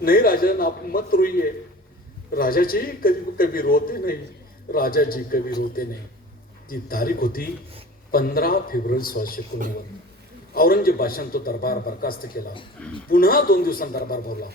नाही राजन, आप मत रोइये. राजाची कवी रोते नाही, राजाची कवी रोते नाही. ती तारीख होती 15 फेब्रुवारी 1690. औरंगजेब बादशाहने तो दरबार बरखास्त केला. पुन्हा 2 दिवसांत दरबार भरला.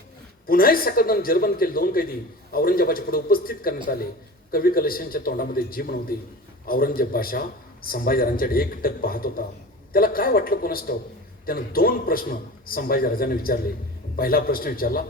पुन्हाही सकलदन जेरबंद केले. 2 कैदी औरंगजेबाच्या पुढे उपस्थित करण्यात आले. कवी कलशांच्या तोंडामध्ये जीभ नव्हती. औरंगजेब बादशाह संभाजीराजांकडे एकटक पाहत होता. त्याला काय वाटलं कोणास ठाऊक. त्यानं 2 प्रश्न संभाजीराजांना विचारले. पहिला प्रश्न विचारला,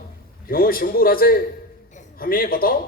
क्यों शंभू राजे, हमें बताओ,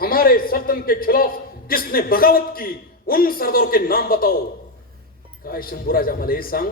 हमारे सल्तनत के खिलाफ किसने बगावत की, उन सरदारों के नाम बताओ. काय शंभूराज, आम्हाला हे सांग,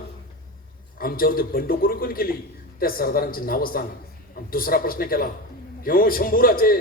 आमच्यावरती बंडखोरी कोणी केली त्या सरदारांची नावं सांग. दुसरा प्रश्न केला, क्यों शंभू राजे,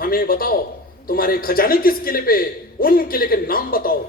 हमें बताओ, तुम्हारे खजाने किस किले पे, उन किले के नाम बताओ.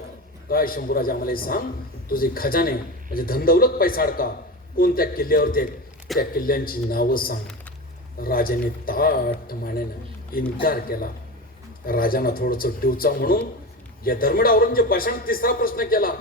काय शंभूराज, आम्हाला हे सांग, तुझे खजाने म्हणजे धनदौलत पैसा अडका कोणत्या किल्ल्यावरती आहेत, त्या किल्ल्यांची नावं सांग. राजाने ताठ मानेनं इन्कार केला. राजांना थोडंसं डिवचा म्हणून या धर्मड औरंगजेब बादशाहने तिसरा प्रश्न केला.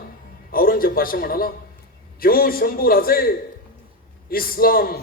औरंगजेब बादशाह म्हणाला, क्यों शंभू राजे, इस्लाम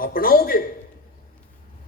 अपनाओगे.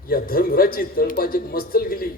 या धर्मराची तळपाची मस्तल गेली.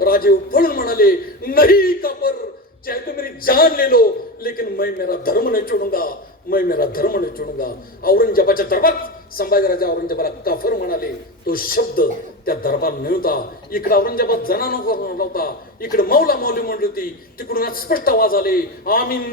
राजे उफळून म्हणाले, नहीं कापर, चाहे तो मेरी जान ले लो, लेकिन मैं मेरा धर्म नहीं छोडूंगा, मैं मेरा धर्म नहीं छोडूंगा. औरंगजेबाच्या दरबारात संभाजीराजा औरंगजेबाला काफर म्हणाले. तो शब्द त्या दरबार नव्हता. इकडे औरंगजेबात जना नव्हता, इकडे मौला मौली म्हणली होती. तिकडून स्पष्ट आवाज आले, आमीन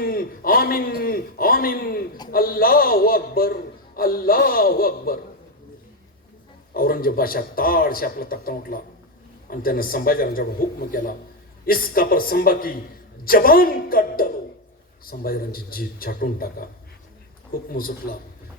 आमीन आमीन, अल्लाहू अकबर अल्लाहू अकबर. औरंगजेब बादशाह ताडशे आपला तख्ता उठला आणि त्याने संभाजीराजांकडे हुकम केला, इसका पर संभा की जबान काट डालो. संभाजीराजांची जीभ छाटून टाका. हुकम सुटला.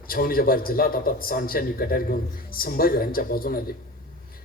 छावणीच्या बाहेर जल्लाद हातात सांडशांनी कट्यार घेऊन संभाजीराजांच्या बाजून आले.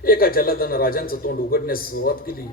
एका जल्लादानं राजांचं तोंड उघडण्यास सुरुवात केली.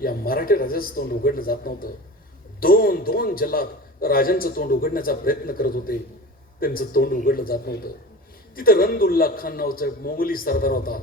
या मराठी राजाचं तोंड उघडलं जात नव्हतं. 2 जल्लाद राजांचं तोंड उघडण्याचा प्रयत्न करत होते. त्यांचं तोंड उघडलं जात नव्हतं. तिथं रंदुल्ला खान नावाचा मोंगली सरदार होता.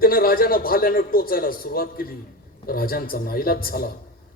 त्यानं राजांना भाल्यानं टोचायला सुरुवात केली. राजांचा नाईलाज झाला.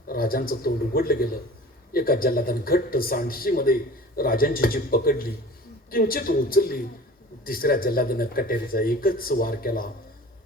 राजांचं तोंड उघडलं गेलं. एका जल्लादानं घट्ट सांडशीमध्ये राजांची जीभ पकडली, किंचित उचलली. तिसऱ्या जल्लादानं कट्यारीचा एकच वार केला.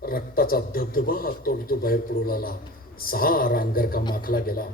रक्ताचा धबधबा तोंड बाहेर पडू लागला. 6 अंगरखा माखला गेला.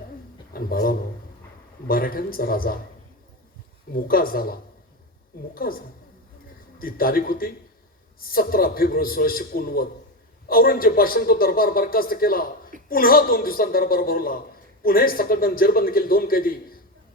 आणि बाळानो, मराठ्यांचा राजा मुका झाला. ती तारीख होती 17 फेब्रुवारी 1690. औरंगजेब बादशाहने तो दरबार बरखास्त केला. पुन्हा 2 दिवसांत दरबार भरला. पुन्हा सकलदन जेरबंद केले. 2 कैदी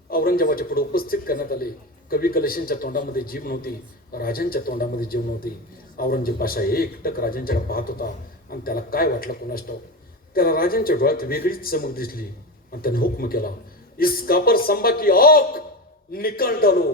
औरंगजेबाच्या पुढे उपस्थित करण्यात आले. कवी कलशांच्या तोंडामध्ये जीभ नव्हती. राजांच्या तोंडामध्ये जीभ नव्हती. औरंगजेब बादशाह एकटक राजांच्याकडे पाहत होता आणि त्याला काय वाटलं कोणास ठाऊक. त्याला राजांच्या डोळ्यात वेगळीच चमक दिसली आणि त्याने हुकम केला, इस कापर संभा की आँख निकाल डालो.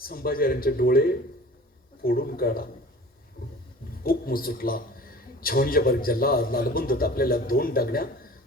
संभाजीराजांचे डोळे फोडून काढा. हुकम सुटला. छावणीच्या बाहेर जल्लाद लालबंद तापलेल्या 2 डागण्या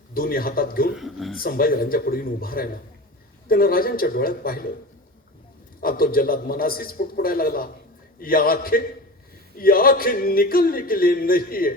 दोन्ही हातात घेऊन संभाजीराजांच्या पुढे येऊन उभा राहिला. त्यानं राजांच्या डोळ्यात पाहिलं आणि तो जल्लाद मनासीच पुटपुटायला लागला, या आंखें निकलने के लिए नहीं है,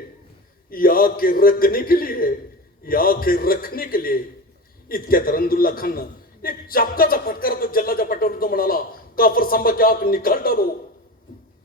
या आंखें रखने के लिए है, या आंखें रखने के लिए. इतक्यात रंदुल्ला खाननं एक चापकाचा फटकार तो जल्लाच्या पाठीवर तो म्हणाला, काफर संभा की आंख निकाल डालो.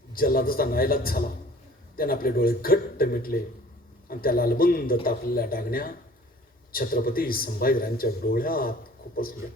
जल्लादाचा नाईलाज झाला. त्याने आपले डोळे घट्ट मिटले आणि त्या लालबंद तापलेल्या डागण्या छत्रपती संभाजीराजांच्या डोळ्यात खुपसल्या.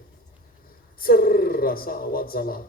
चर्र असा आवाज झाला.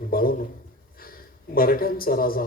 बाळानो, मराठ्यांचा राजा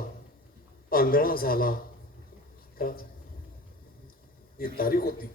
आंधळा झाला का. ही तारीख होती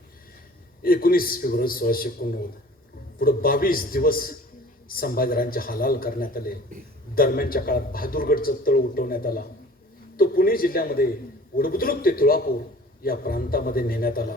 19 फेब्रुवारी 1690. पुढे 22 दिवस संभाजीराजांचे हलाल करण्यात आले. दरम्यानच्या काळात बहादूरगडचं तळ उठवण्यात आला. तो पुणे जिल्ह्यामध्ये वडबुद्रुक ते तुळापूर या प्रांतामध्ये नेण्यात आला.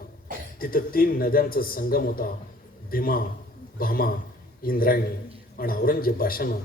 तिथं 3 नद्यांचा संगम होता, भीमा, भामा, इंद्रायणी. आणि औरंगजेब बादशाहनं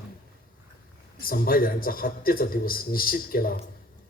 संभाजीराजांचा हत्येचा दिवस निश्चित केला,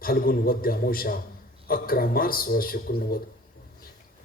फाल्गुन वद्य अमावस्या 11 मार्च 1689.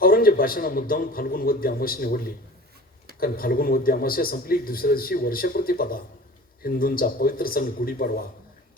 औरंगजेब बादशाहनं मुद्दाम फाल्गुन वद्य अमावस्या निवडली, कारण फाल्गुन वद्य अमावस्या संपली दुसऱ्या दिवशी वर्षप्रतिपदा. हिंदूंचा पवित्र सण गुढीपाडवा,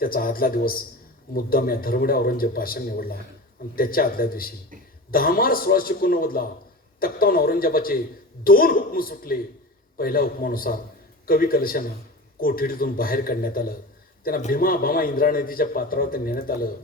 त्याचा आदला दिवस मुद्दाम या धर्मड्या औरंगजेब पाशाने निवडला आणि त्याच्या आदल्या दिवशी 10 मार्च 1689 तख्तावरून औरंगजेबाचे 2 हुकम सुटले. पहिल्या हुकमानुसार कवी कलशांना कोठडीतून बाहेर काढण्यात आलं. त्यांना भीमा भामा इंद्रा नदीच्या पात्रावर नेण्यात आलं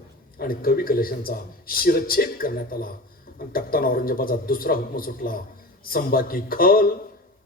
आणि कवी कलशांचा शिरच्छेद करण्यात आला. आणि तख्तावरून औरंगजेबाचा दुसरा हुकम सुटला, संभाकी खल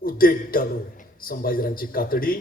उद्देट डालो, संभाजीरावांची कातडी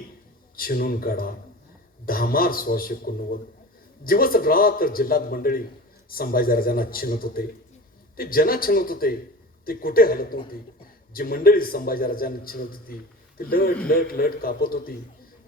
छिनून काढा. 10 मार्च 1689 दिवस रात्र जिल्ह्यात मंडळी संभाजीराजांना छिनत होते. ते ज्यांना छिनत होते ते कुठे हलत नव्हती. जी मंडळी संभाजीराजांना छिनत होती ती लट लट लट कापत होती.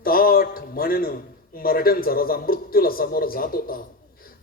ताठ मानेनं मराठ्यांचा राजा मृत्यूला सामोरा जात होता.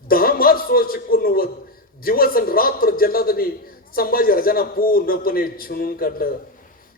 10 मार्च 1689 दिवस आणि रात्र जल्लादांनी संभाजीराजांना पूर्णपणे छिनून काढलं.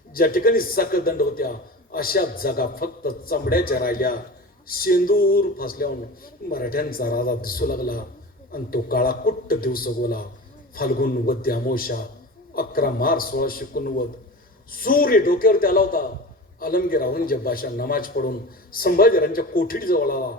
ज्या ठिकाणी सकदंड होत्या अशा जागा फक्त चमड्याच्या राहिल्या. शेंदूर फासल्यावर मराठ्यांचा राजा दिसू लागला आणि तो काळा कुट्ट दिवस गोला. फाल्गुन वद्य अमावस्या 11 मार्च 1689 सूर्य डोक्यावरती आला होता. आलमगीर औरंगजेब बादशाह नमाज पडून संभाजीरावांच्या कोठडीजवळ आला.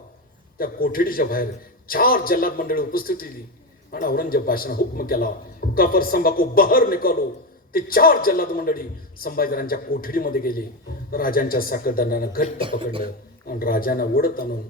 त्या कोठडीच्या बाहेर 4 जल्लाद मंडळी उपस्थित होती आणि औरंगजेब बादशाहने हुकम केला, काफर संभा को बाहेर निकालो. ते 4 जल्लाद मंडळी संभाजीरावांच्या कोठडीमध्ये गेले. राजांच्या साखळदंडानं घट्ट पकडलं आणि राजांना ओढत आणून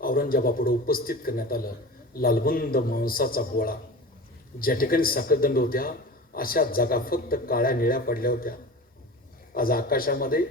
औरंगजेबापुढे उपस्थित करण्यात आलं लालबुंद मांसाचा गोळा. ज्या ठिकाणी साखळदंड होत्या अशा जागा फक्त काळ्या निळ्या पडल्या होत्या. आज आकाशामध्ये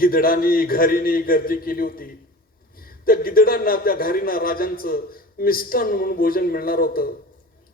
गिधडांनी घारीनी गर्दी केली होती. त्या गिधडांना त्या घारीना राजांचं मिष्टान म्हणून भोजन मिळणार होतं.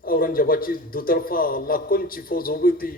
औरंगजेबाची दुतर्फा लाखोंची फौज उभी होती.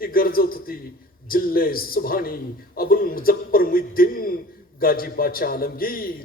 ती गरजत होती, जिल्ले सुभानी अबुल मुझफ्फर मुहिद्दीन गाजी बादशाह आलमगीर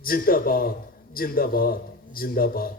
जिंदाबाद जिंदाबाद जिंदाबाद.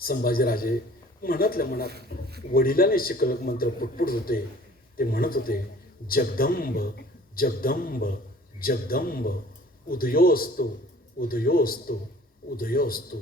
संभाजीराजे मनातल्या मनात वडिलांनी शिकवलेले मंत्र पुटपुट होते. ते म्हणत होते, जगदंब जगदंब जगदंब उदयोस्तु उदयोस्तु उदयोस्तु.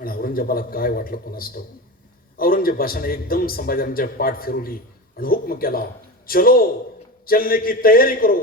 आणि औरंगजेबाला काय वाटलं कोणास ठाऊक. औरंगजेब बादशाहने एकदम संभाजीरावांच्या पाठ फिरवली आणि हुकम केला, चलो चलने की तयारी करो.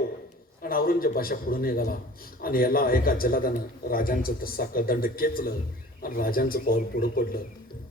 आणि औरंगजेब बादशाह पुढे निघाला आणि याला एका जल्लादानं राजांचं तसा कदंड केचलं आणि राजांचं पाऊल पुढे पडलं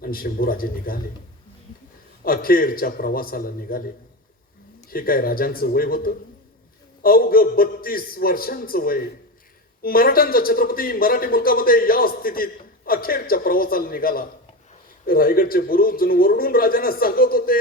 आणि शंभूराजे निघाले. अखेरच्या प्रवासाला निघाले. हे काय राजांचं वय होतं? अवघ 32 वर्षांचं वय. मराठ्यांचा छत्रपती मराठी मुलकामध्ये या स्थितीत अखेरच्या प्रवासाला निघाला. रायगडचे बुरुज वरडून राजांना सांगत होते,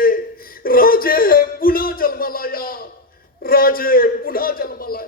राजे पुन्हा जन्माला या, राजे पुन्हा जन्माला या.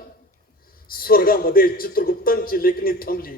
स्वर्गामध्ये चित्रगुप्तांची लेखणी थांबली.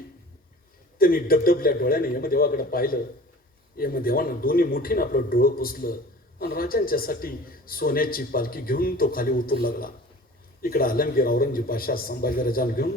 त्यांनी डबडबल्या डोळ्याने यमदेवाकडे पाहिलं. यमदेवानं दोन्ही मुठीनं आपलं डोळं पुसलं आणि राजांच्यासाठी सोन्याची पालखी घेऊन तो खाली उतरू लागला. इकडे आलमगीर औरंगजेब बादशाह संभाजीराजांना घेऊन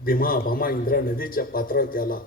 भीमा भामा इंद्रा नदीच्या पात्रावरती आला.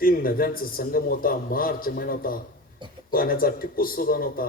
3 नद्यांचा संगम होता. मार्च महिना होता. पाण्याचा टिपूस सुद्धा नव्हता.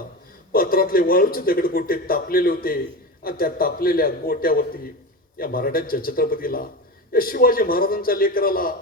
पात्रातले वाळूचे दगड गोटे तापलेले होते आणि त्या तापलेल्या गोट्यावरती या मराठ्यांच्या छत्रपतीला, या शिवाजी महाराजांच्या लेकराला,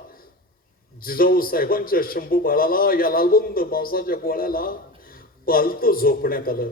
जिजाऊ साहेबांच्या शंभू बाळाला, या लालबुंद मांसाच्या गोळ्याला पालतं झोपण्यात आलं.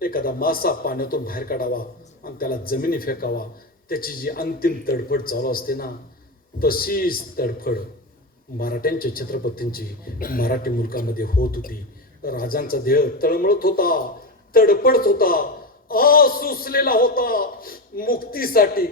एखादा मासा पाण्यातून बाहेर काढावा आणि त्याला जमिनी फेकावा, त्याची जी अंतिम तडफड चालू असते ना, तशीच तडफड मराठ्यांच्या छत्रपतींची मराठी मुलकामध्ये होत होती. राजांचा देह तळमळत होता, तडफडत होता, आसुसलेला होता मुक्तीसाठी.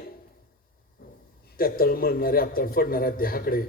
त्या तळमळणाऱ्या तडफडणाऱ्या देहाकडे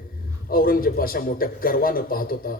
औरंगजेब बादशाह मोठ्या गर्वानं पाहत होता.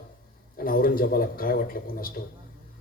आणि औरंगजेबाला काय वाटलं कोणास ठाऊक.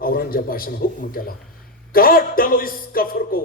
औरंगजेब बादशाहने हुकम केला, काट डालो इस काफर को.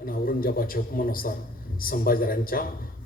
आणि औरंगजेबाच्या हुकमानुसार संभाजीरावांच्या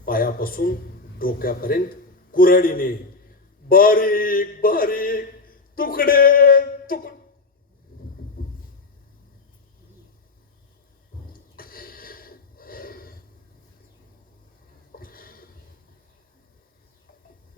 पायापासून डोक्यापर्यंत कुऱ्हाडीने बारीक बारीक तुकडे तुकडे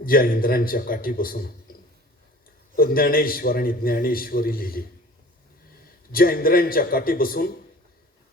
ज्या इंद्रांच्या काठी बसून ज्ञानेश्वरांनी ज्ञानेश्वरी लिहिली, ज्या इंद्रांच्या काठी बसून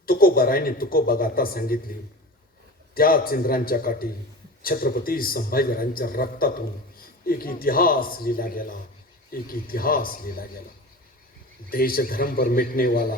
तुकोबारायने तुकोबा गाथा सांगितली, त्याच इंद्रांच्या काठी छत्रपती संभाजीरावांच्या रक्तातून एक इतिहास लिहिला गेला, एक इतिहास लिहिला गेला. देश धर्म पर मिटने वाला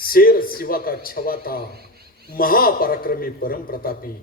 शेर शिवा का छवा था, महापराक्रमी परम प्रतापी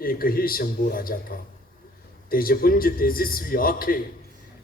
एक ही शंभू राजा था. तेजपुंज तेजस्वी आंखें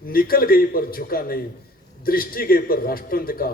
निकल गई पर झुका नहीं, दृष्टि गई पर राष्ट्रंत का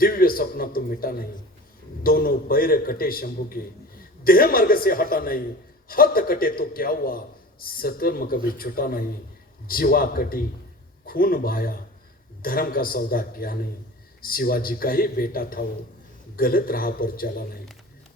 दिव्य सपना तो मिटा नहीं। दोनों पैर कटे शंभू के, देह मार्ग से हटा नहीं, हाथ कटे तो क्या हुआ, सत्कर्म कभी छूटा नहीं। जीवा कटी खून बहाया, धर्म का सौदा किया नहीं। शिवाजी का ही बेटा था वो, गलत राह पर चला नहीं।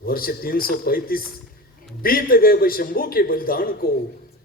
वर्ष 335 बीत गए वह शंभू के बलिदान को,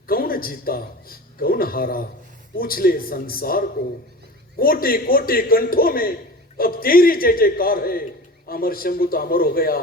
कौन जीता कौन हारा पूछ ले संसार को। कोटि कोटि कंठों में अब तेरी जय जयकार है, अमर शंभू तो अमर हो गया,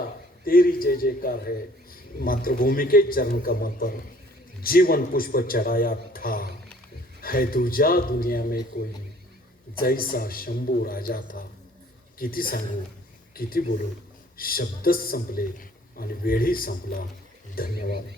तेरी जय जयकार है। मातृभूमि के चरण कमल पर जीवन पुष्प चढ़ाया था, है दूजा दुनिया में कोई जैसा शंभू राजा था। किती सांगू किती बोलू, शब्दच संपले आणि वेळही संपला. धन्यवाद.